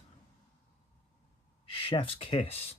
chef's kiss.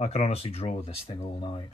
I could honestly draw this thing all night.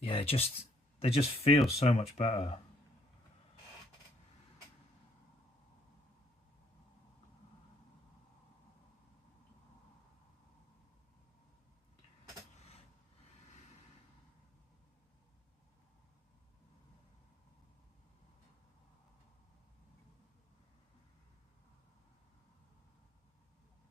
Yeah, they just feel so much better.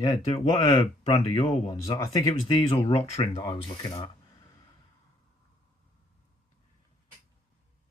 Yeah, what brand are your ones? I think it was these or Rotring that I was looking at.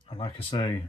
And like I say,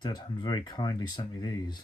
Dead Hand very kindly sent me these.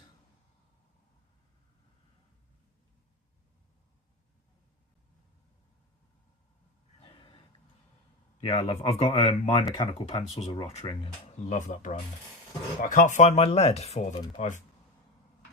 Yeah, I've got my mechanical pencils are Rotring. Love that brand. But I can't find my lead for them. I've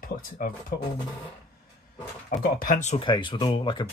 put all... I've got a pencil case with all, like a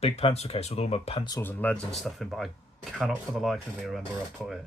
big pencil case with all my pencils and leads and stuff in, but I cannot for the life of me remember where I put it.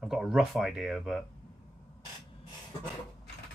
I've got a rough idea, but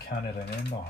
can it anymore?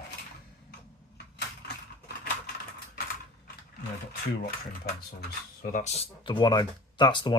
Yeah, I've got 2 Rotring pencils, so that's the one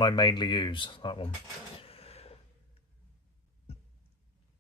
I mainly use. That one.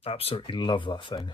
Absolutely love that thing.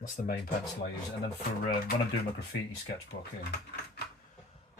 That's the main pencil I use, and then for when I'm doing my graffiti sketchbooking,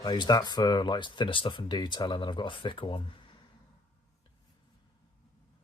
I use that for like thinner stuff and detail, and then I've got a thicker one.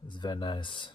It's very nice.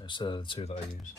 Those are the 2 that I use.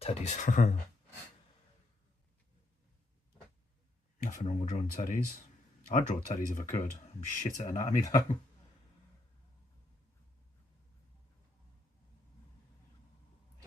Teddies. Nothing wrong with drawing teddies. I'd draw teddies if I could. I'm shit at anatomy though.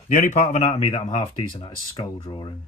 The only part of anatomy that I'm half decent at is skull drawing.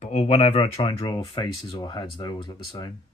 But whenever I try and draw faces or heads, they always look the same.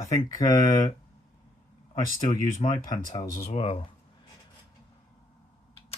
I think I still use my pen towels as well.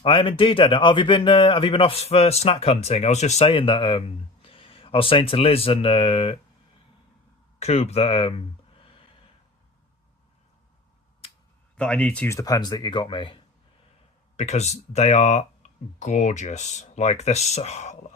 I am indeed, Ed. Have you been off for snack hunting? I was just saying that I was saying to Liz and Coob that that I need to use the pens that you got me because they are gorgeous. Like they're so,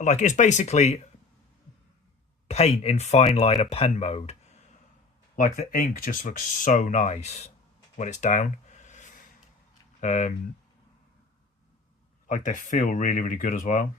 like it's basically paint in fine liner pen mode. Like the ink just looks so nice when it's down. Like they feel really, really good as well.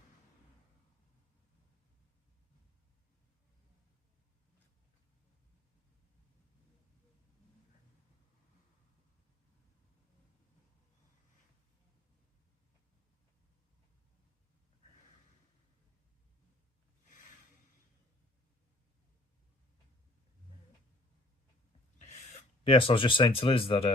Yes, I was just saying to Liz that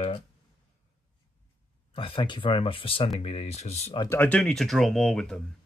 I thank you very much for sending me these, because I do need to draw more with them.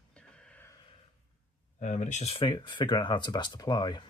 And it's just figuring out how to best apply.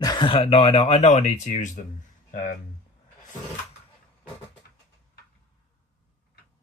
No, I know I need to use them.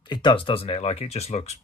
It does, doesn't it? Like, it just looks...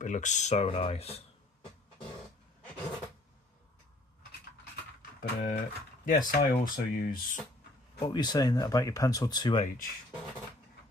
It looks so nice. But, yes, I also use... What were you saying about your pencil 2H?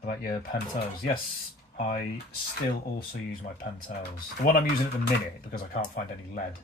About your Pentels? Yes, I still also use my Pentels. The one I'm using at the minute, because I can't find any lead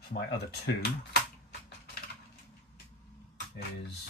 for my other two, is...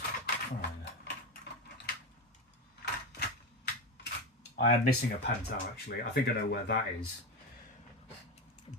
I am missing a Pentel, actually. I think I know where that is.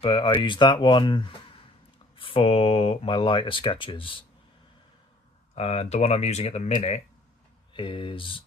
But I use that one for my lighter sketches. And the one I'm using at the minute is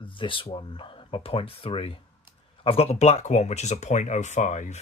this one, my 0.3. I've got the black one, which is a 0.05.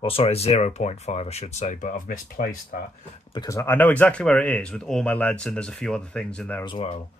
Well, sorry, 0.5, I should say, but I've misplaced that because I know exactly where it is with all my leads, and there's a few other things in there as well.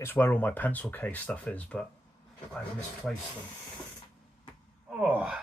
It's where all my pencil case stuff is, but I've misplaced them. Oh.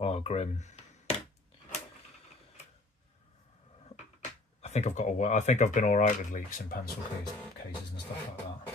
Oh, grim. I think I've been all right with leaks in pencil cases and stuff like that.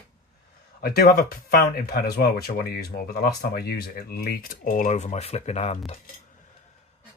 I do have a fountain pen as well, which I want to use more, but the last time I used it, it leaked all over my flipping hand.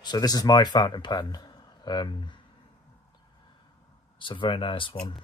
So this is my fountain pen. It's a very nice one.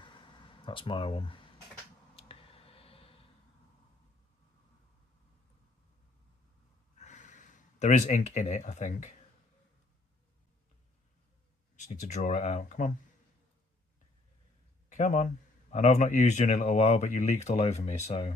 That's my one. There is ink in it, I think. Just need to draw it out. Come on. Come on. I know I've not used you in a little while, but you leaked all over me, so...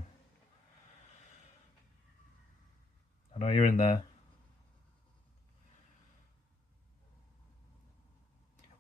I know you're in there.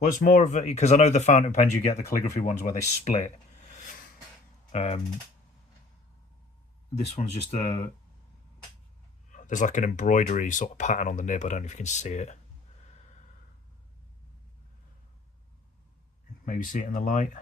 Well, it's more of a... Because I know the fountain pens you get, the calligraphy ones, where they split. This one's just a... There's like an embroidery sort of pattern on the nib. I don't know if you can see it. Maybe see it in the light.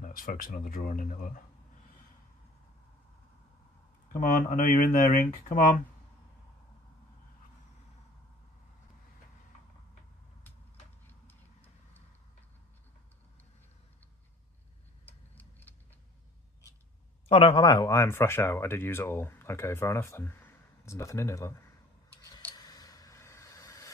No, it's focusing on the drawing, isn't it? Look. Come on, I know you're in there, ink. Come on. Oh no, I'm out. I am fresh out. I did use it all. Okay, fair enough then. There's nothing in it, look.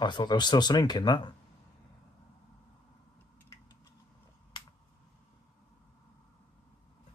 I thought there was still some ink in that.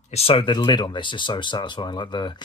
It's so, the lid on this is so satisfying, like the...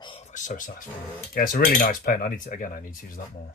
Oh, that's so satisfying. Yeah, it's a really nice pen. I need to use that more.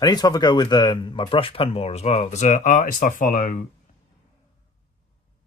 I need to have a go with my brush pen more as well. There's an artist I follow,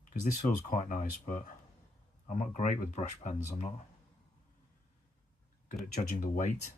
because this feels quite nice, but I'm not great with brush pens. I'm not good at judging the weight.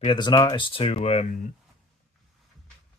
But yeah, there's an artist who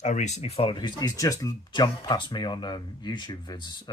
I recently followed. He's just jumped past me on YouTube vids,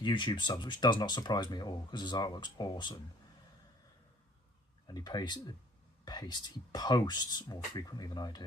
YouTube subs, which does not surprise me at all because his artwork's awesome. And he posts more frequently than I do.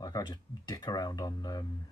Like, I just dick around on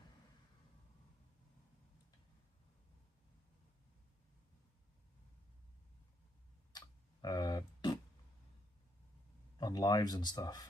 lives and stuff.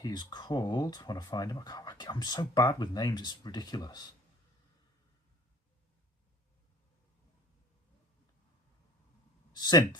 He's called, when I find him, I'm so bad with names, it's ridiculous. Synth.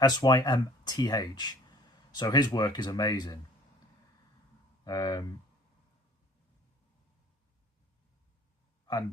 Symth. So his work is amazing. And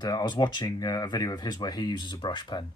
I was watching a video of his where he uses a brush pen,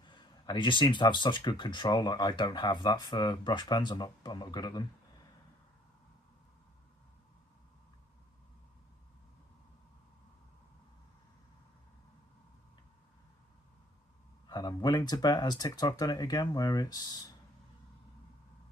and he just seems to have such good control. Like, I don't have that for brush pens. I'm not good at them. And I'm willing to bet, has TikTok done it again, where it's...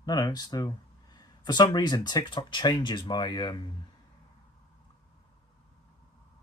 No, it's still... For some reason, TikTok changes my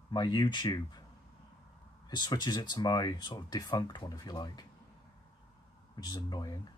my YouTube. It switches it to my sort of defunct one, if you like, which is annoying.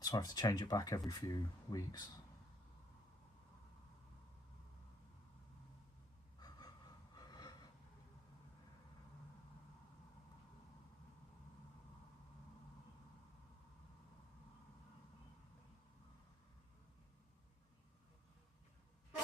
So I have to change it back every few weeks.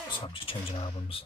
So I'm just changing albums.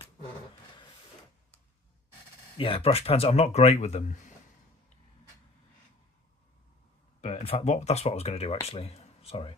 Yeah, brush pens, I'm not great with them. But in fact, that's what I was going to do, actually. Sorry.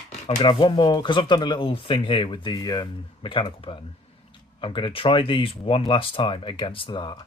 I'm going to have one more, because I've done a little thing here with the mechanical pen. I'm going to try these one last time against that.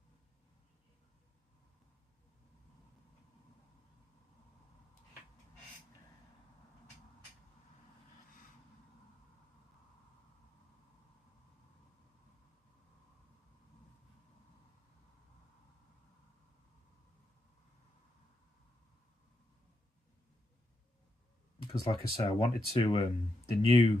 Because like I say, I wanted to, the new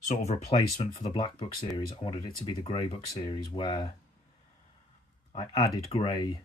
sort of replacement for the Black Book series, I wanted it to be the Grey Book series, where I added grey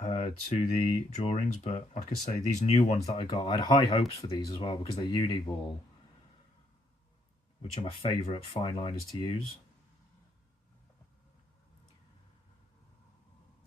to the drawings. But like I say, these new ones that I got, I had high hopes for these as well, because they're Uniball, which are my favourite fine liners to use.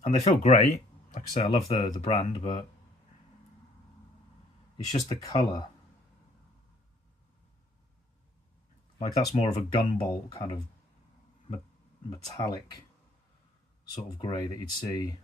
And they feel great. Like I say, I love the brand, but it's just the colour. Like, that's more of a gunbolt kind of metallic sort of grey that you'd see.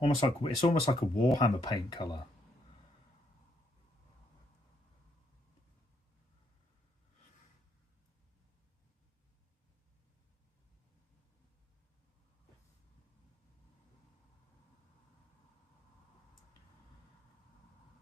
It's almost like a Warhammer paint colour.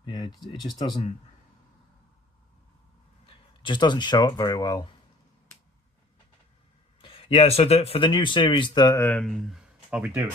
Yeah, it just doesn't show up very well. Yeah, so for the new series that I'll be doing.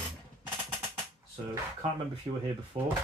So I can't remember if you were here before.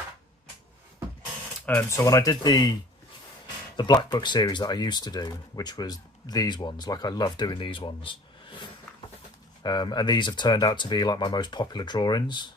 So when I did the Black Book series that I used to do, which was these ones, like, I love doing these ones. And these have turned out to be like my most popular drawings.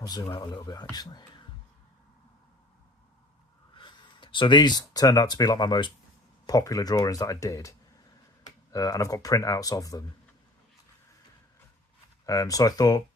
I'll zoom out a little bit, actually. So these turned out to be like my most popular drawings that I did. And I've got printouts of them. So I thought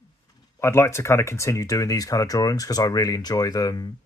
I'd like to kind of continue doing these kind of drawings, because I really enjoy them.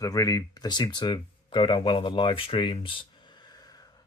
They seem to go down well on the live streams.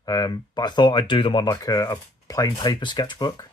But I thought I'd do them on like a plain paper sketchbook,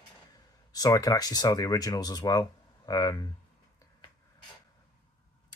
so I can actually sell the originals as well.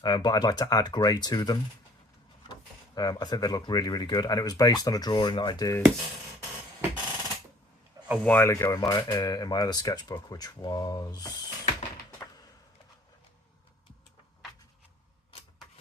But I'd like to add grey to them. I think they look really, really good. And it was based on a drawing that I did a while ago in my other sketchbook, which was...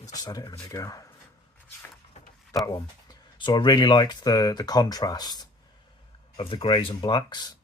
I just had it a minute ago. That one. So I really liked the contrast of the greys and blacks.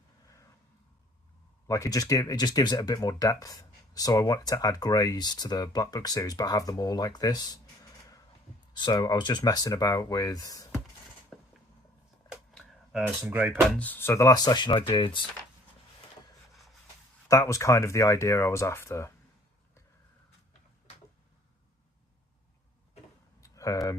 Like, it just gives it a bit more depth. So I wanted to add greys to the Black Book series, but have them all like this. So I was just messing about with some grey pens. So the last session I did, that was kind of the idea I was after.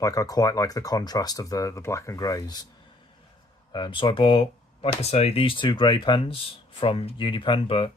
Like, I quite like the contrast of the black and greys. So I bought like I say, these two grey pens from Unipen, but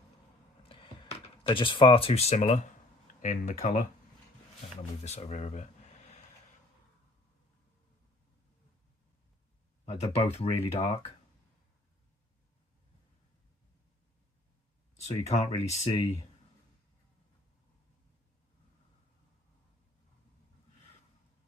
they're just far too similar in the colour. I'm going to move this over here a bit. Like, they're both really dark. So you can't really see.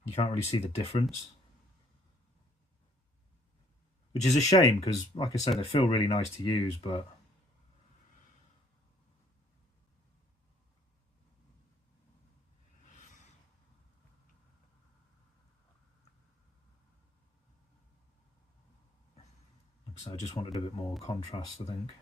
You can't really see the difference. Which is a shame because, like I said, they feel really nice to use, but like I said, I just wanted a bit more contrast, I think.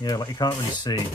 Yeah, like you can't really see.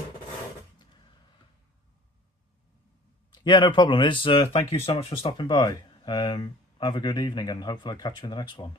Yeah, no problem, Liz. Thank you so much for stopping by. Have a good evening and hopefully I'll catch you in the next one.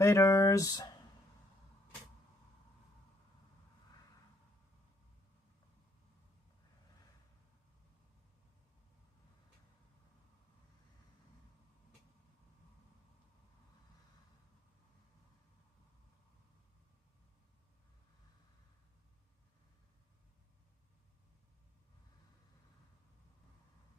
Laters.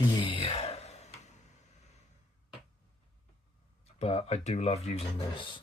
Yeah. But I do love using this.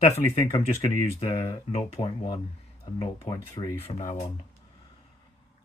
Definitely think I'm just going to use the 0.1 and 0.3 from now on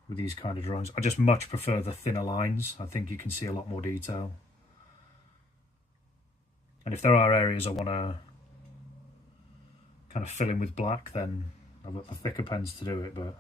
with these kind of drawings. I just much prefer the thinner lines. I think you can see a lot more detail. And if there are areas I want to kind of fill in with black, then I've got the thicker pens to do it, but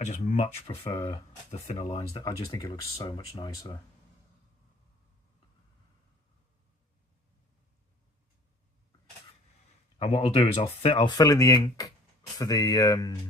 I just much prefer the thinner lines. I just think it looks so much nicer. And what I'll do is I'll fill in the ink for the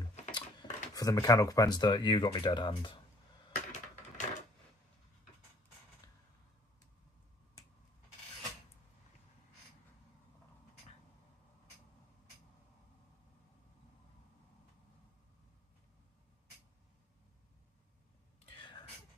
mechanical pens that you got me dead hand.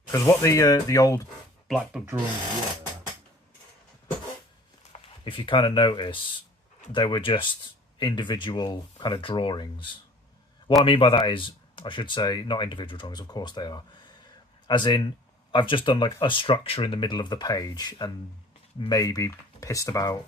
Because what the old black book drawings were, if you kind of notice, they were just individual kind of drawings. What I mean by that is, I should say, not individual drawings, of course they are. As in, I've just done like a structure in the middle of the page and maybe pissed about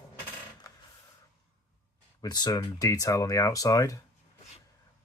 with some detail on the outside.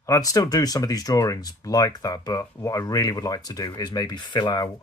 And I'd still do some of these drawings like that, but what I really would like to do is maybe fill out,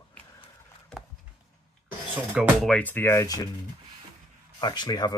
sort of go all the way to the edge and actually have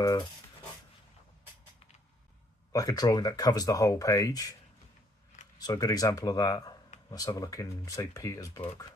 like a drawing that covers the whole page. So a good example of that, let's have a look in, say, Peter's book.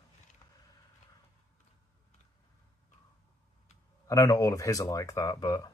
I know not all of his are like that, but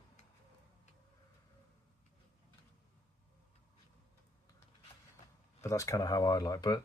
that's kind of how I like. But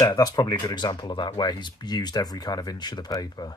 yeah, that's probably a good example of that, where he's used every kind of inch of the paper.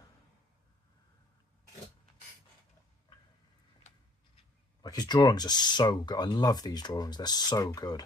Like, his drawings are so good. I love these drawings. They're so good.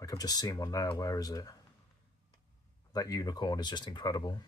Like, I've just seen one now. Where is it? That unicorn is just incredible.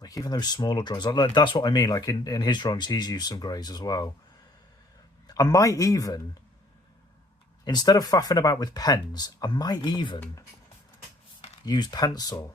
Like, even those smaller drawings, that's what I mean. Like, in his drawings, he's used some greys as well. I might even, instead of faffing about with pens, I might even use pencil.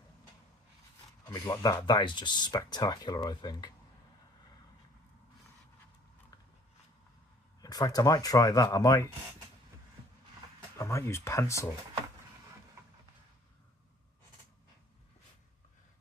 I mean, like that is just spectacular, I think. In fact, I might try that. I might use pencil.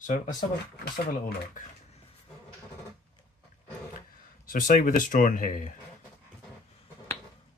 So let's have a little look. So say with this drawing here,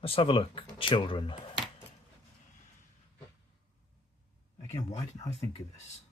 let's have a look. Children. Again, why didn't I think of this?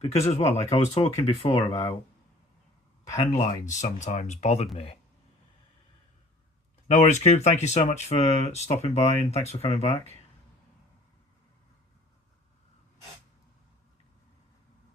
Because as well, like I was talking before about pen lines sometimes bothered me. No worries, Coob. Thank you so much for stopping by and thanks for coming back.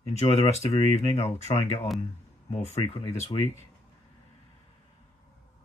Enjoy the rest of your evening. I'll try and get on more frequently this week.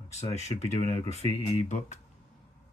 Like I say, I should be doing a graffiti book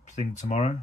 thing tomorrow.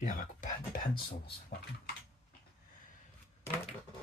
Yeah, like pencils.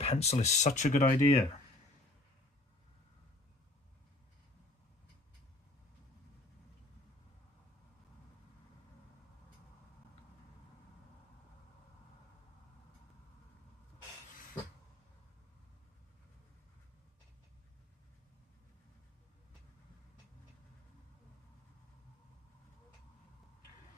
Pencil is such a good idea.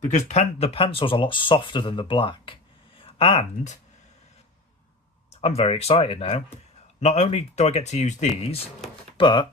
Because the pencil's a lot softer than the black. And I'm very excited now. Not only do I get to use these, but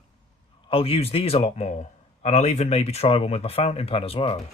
I'll use these a lot more. And I'll even maybe try one with my fountain pen as well.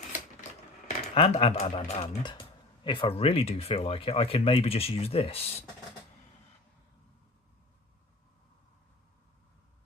And, if I really do feel like it, I can maybe just use this.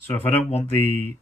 So if I don't want the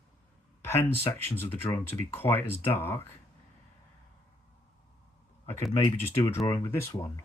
pen sections of the drawing to be quite as dark, I could maybe just do a drawing with this one.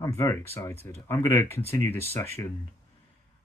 I'm very excited. I'm going to continue this session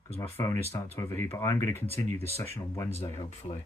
because my phone is starting to overheat, but I'm going to continue this session on Wednesday, hopefully.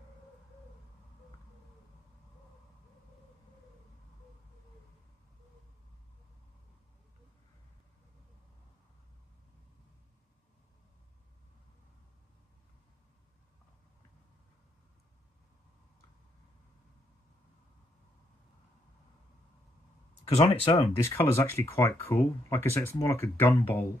Because on its own, this colour is actually quite cool. Like I said, it's more like a gunbolt,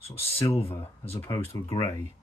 sort of silver, as opposed to a grey.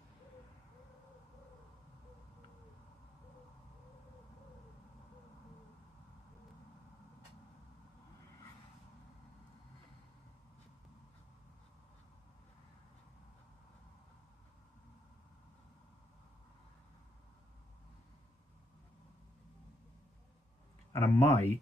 And I might...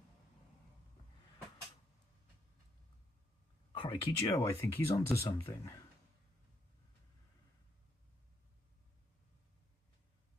Crikey Joe, I think he's onto something.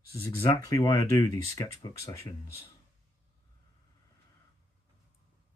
This is exactly why I do these sketchbook sessions.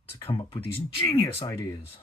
To come up with these ingenious ideas.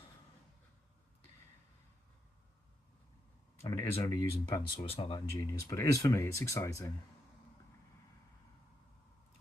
I mean, it is only using pencil, it's not that ingenious, but it is for me, it's exciting.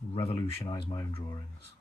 Revolutionise my own drawings.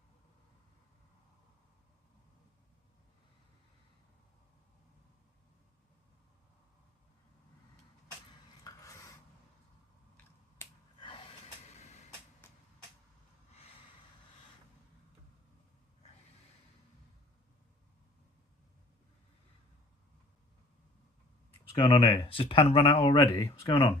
What's going on here? Has this pen run out already? What's going on?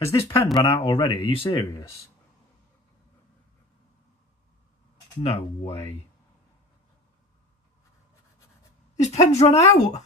Has this pen run out already? Are you serious? No way. This pen's run out!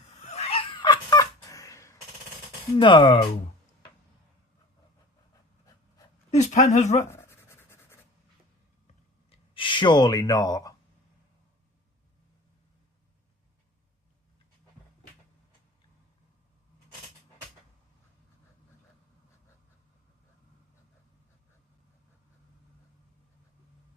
No. This pen has run... Surely not.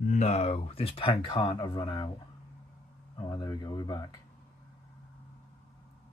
No, this pen can't have run out. Oh, there we go, we're back.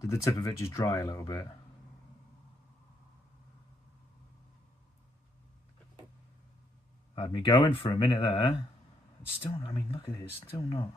Did the tip of it just dry a little bit? Had me going for a minute there. It's still, I mean, look at it, it's still not.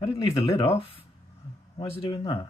I didn't leave the lid off. Why is it doing that?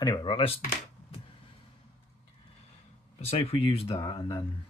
Anyway, right, let's say if we use that and then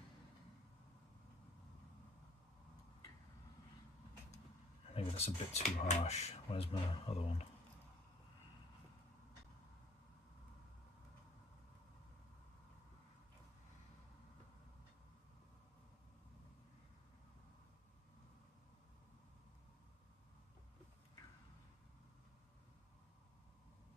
maybe that's a bit too harsh. Where's my other one?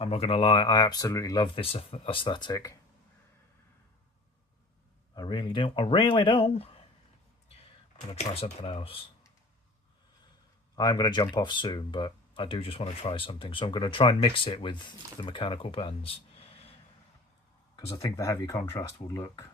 I'm not going to lie, I absolutely love this aesthetic. I really do. I really do. I'm going to try something else. I'm going to jump off soon, but I do just want to try something. So I'm going to try and mix it with the mechanical pens, because I think the heavy contrast will look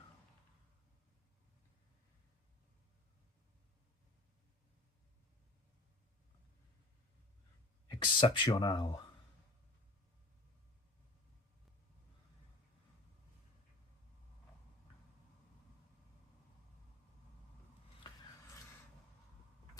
exceptional.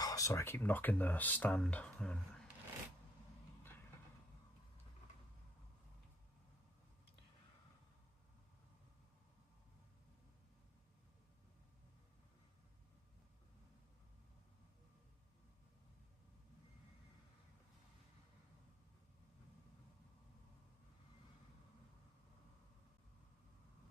Oh, sorry, I keep knocking the stand.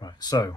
Right, so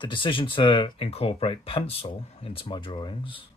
the decision to incorporate pencil into my drawings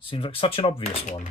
seems like such an obvious one,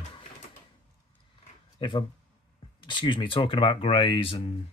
if I'm, excuse me, talking about greys and,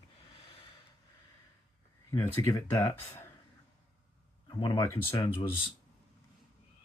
you know, to give it depth. And one of my concerns was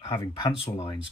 having pencil lines,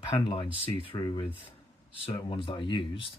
pen lines see through with certain ones that I used.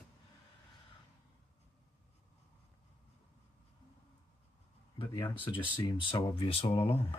But the answer just seems so obvious all along.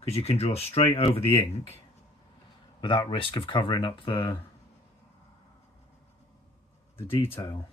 Because you can draw straight over the ink without risk of covering up the detail.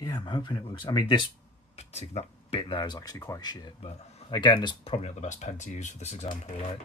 Yeah, I'm hoping it works. I mean, that bit there is actually quite shit, but again, it's probably not the best pen to use for this example. Like,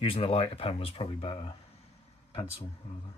using the lighter pen was probably better. Pencil, rather.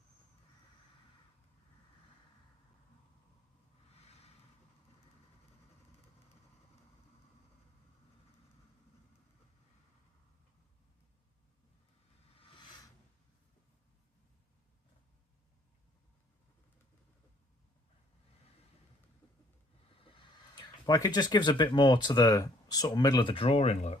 Like, it just gives a bit more to the sort of middle of the drawing look.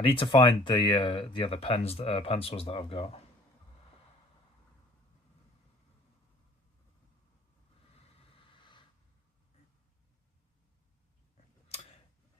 I need to find the other pencils that I've got.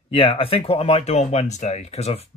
Yeah, I think what I might do on Wednesday, because I've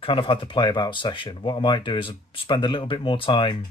kind of had the play about session, what I might do is spend a little bit more time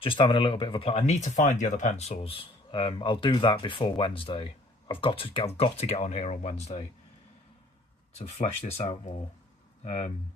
just having a little bit of a play. I need to find the other pencils. I'll do that before Wednesday. I've got to get on here on Wednesday to flesh this out more. And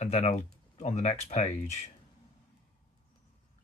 then I'll, on the next page,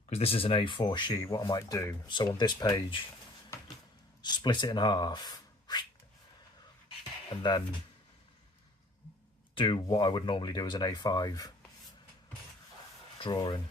because this is an A4 sheet, what I might do, so on this page, split it in half, and then do what I would normally do as an A5 drawing.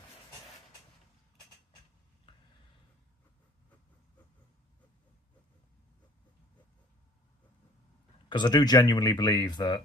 Because I do genuinely believe that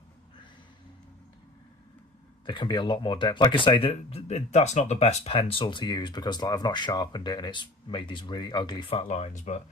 there can be a lot more depth. Like I say, that's not the best pencil to use because like I've not sharpened it and it's made these really ugly fat lines, but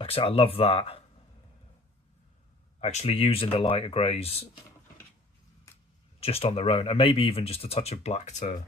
like I said, I love that. Actually using the lighter greys just on their own, and maybe even just a touch of black to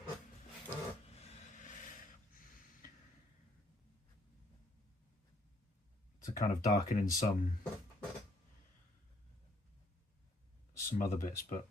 kind of darken in some other bits. But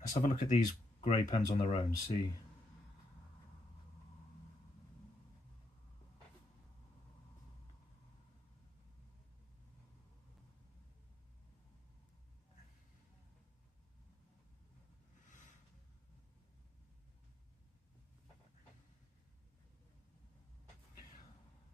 let's have a look at these grey pens on their own, see.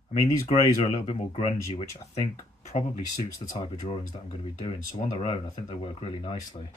I mean, these greys are a little bit more grungy, which I think probably suits the type of drawings that I'm going to be doing. So on their own, I think they work really nicely.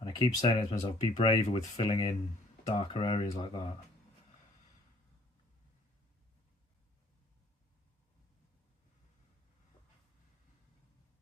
And I keep saying it to myself, be braver with filling in darker areas like that.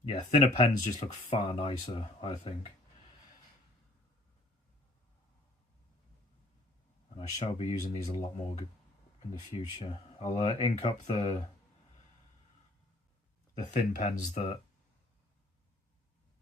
Yeah, thinner pens just look far nicer, I think. And I shall be using these a lot more in the future. I'll ink up the thin pens that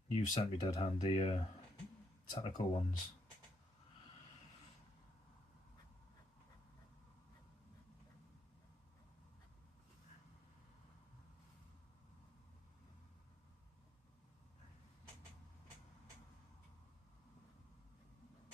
you sent me, Dead Hand, the technical ones.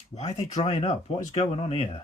Why are they drying up? What is going on here?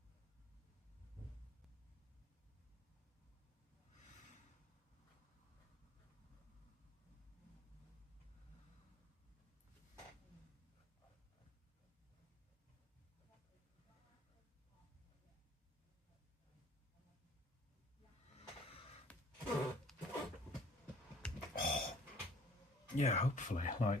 Yeah, hopefully, like...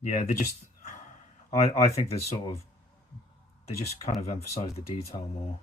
Yeah, they just... I think there's sort of... They just kind of emphasise the detail more.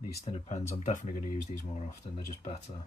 These thinner pens, I'm definitely going to use these more often. They're just better.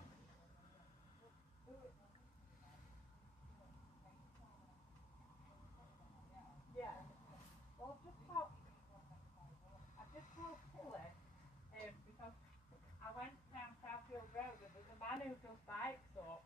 Who does bikes up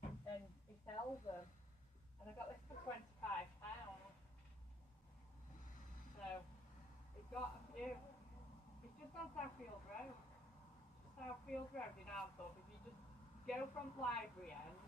and he sells them, and I got this for £25. So it's got a few. It's just on Southfield Road. Southfield Road in Armthorpe. If you just go from library end,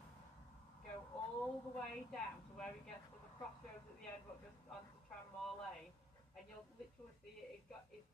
go all the way down to where it gets to the crossroads at the end, but just onto Tranmore Lane, and you'll literally see it. It's got his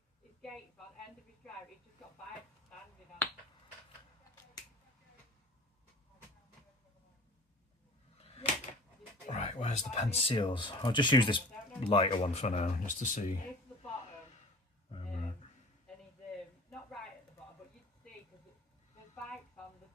gates on end of his drive. He's just got bikes standing on. Right, where's the pen seals? I'll just use this lighter one for now, just to see. To the bottom, and he's not right at the bottom, but you'd see because there's bikes on the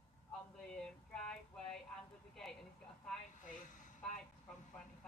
driveway and at the gate, and he's got a sign saying bikes from £25.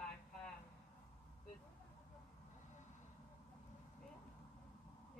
There's, yeah,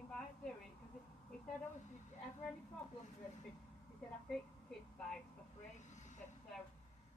he might do it because he said, "Oh, if there's ever any problems or anything," he said, "I fix kids' bikes for free." He said, "So,"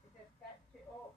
he said, "Fetch it up."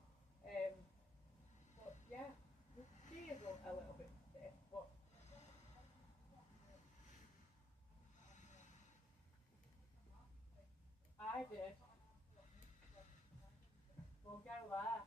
But yeah, the ski is a little bit stiff, but I did. We'll go there.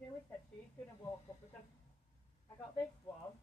Julie said she's going to walk up because I got this one.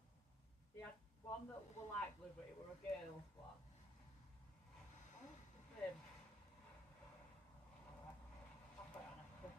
She had one that were light blue, but it were a girl's one. Oh, it's him. I'll put it on actually.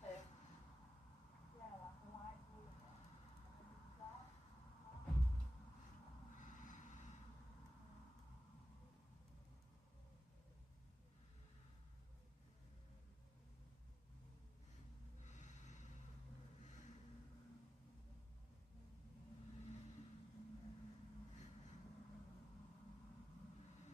Yeah, that's a light blue one.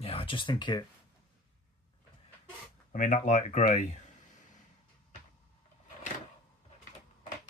Yeah, I just think it, I mean, that lighter grey,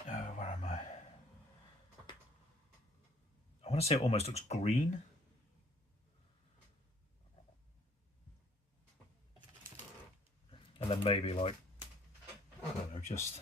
where am I? I want to say it almost looks green. And then maybe like, I don't know, just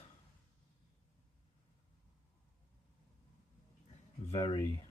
very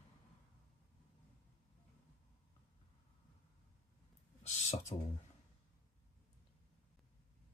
subtle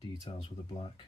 details with the black.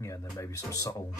Yeah, and then maybe some subtle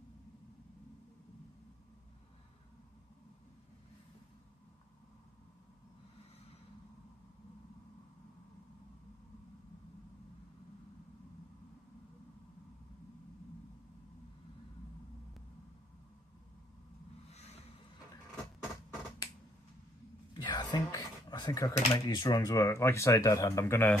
I think I could make these drawings work. Like you say, dead hand, I'm gonna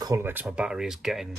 call it because my battery is getting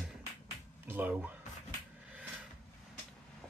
low.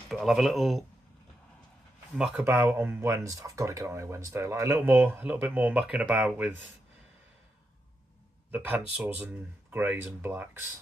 But I'll have a little muck about on Wednesday. I've got to get on a Wednesday. Like a little bit more mucking about with the pencils and greys and blacks.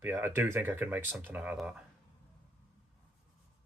But yeah, I do think I can make something out of that.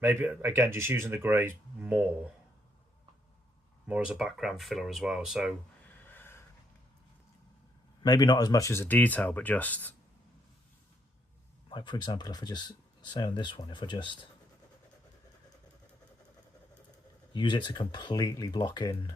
Maybe, again, just using the greys more as a background filler as well. So maybe not as much as a detail, but just, like for example, if I just say on this one, if I just use it to completely block in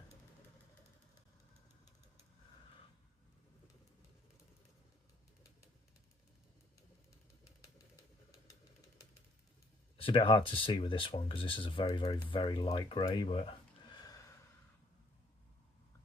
it's a bit hard to see with this one because this is a very, very, very light grey, but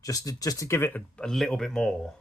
just to give it a little bit more.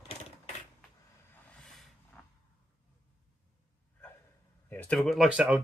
Yeah, it's difficult. Like I said,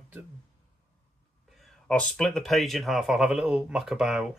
I'll split the page in half. I'll have a little muck about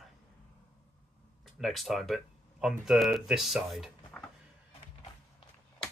next time, but on this side,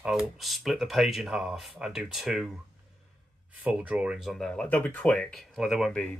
I'll split the page in half and do 2 full drawings on there. Like they'll be quick, like they won't be,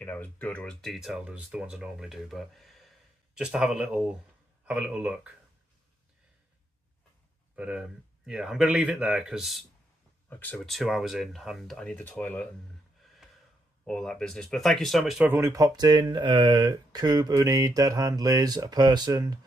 as good or as detailed as the ones I normally do, but just to have a little look. But yeah, I'm going to leave it there because, like I said, we're 2 hours in and I need the toilet and all that business. But thank you so much to everyone who popped in. Coob, Uni, Dead Hand, Liz, a person,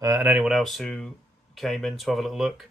and anyone else who came in to have a little look.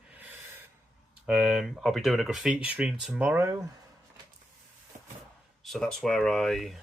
I'll be doing a graffiti stream tomorrow. So that's where I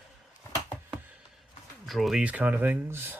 draw these kind of things.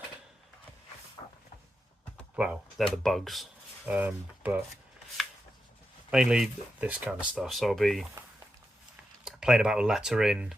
Well, they're the bugs, but mainly this kind of stuff. So I'll be playing about with lettering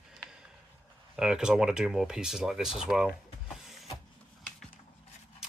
because I want to do more pieces like this as well.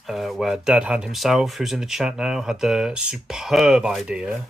Where Dead Hand himself, who's in the chat now, had the superb idea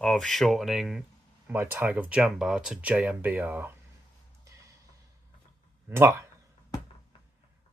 of shortening my tag of Jambar to JMBR. Mwah!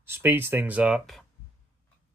Speeds things up,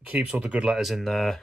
keeps all the good letters in there.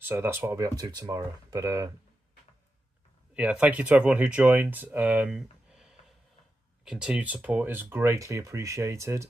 So that's what I'll be up to tomorrow. But yeah, thank you to everyone who joined. Continued support is greatly appreciated.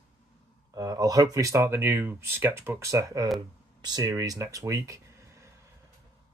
I'll hopefully start the new sketchbook series next week.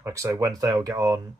Like I say, Wednesday I'll get on.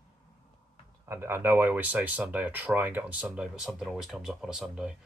And I know I always say Sunday, I try and get on Sunday, but something always comes up on a Sunday.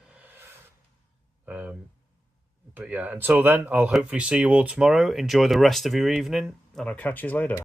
But yeah, until then, I'll hopefully see you all tomorrow. Enjoy the rest of your evening, and I'll catch you later.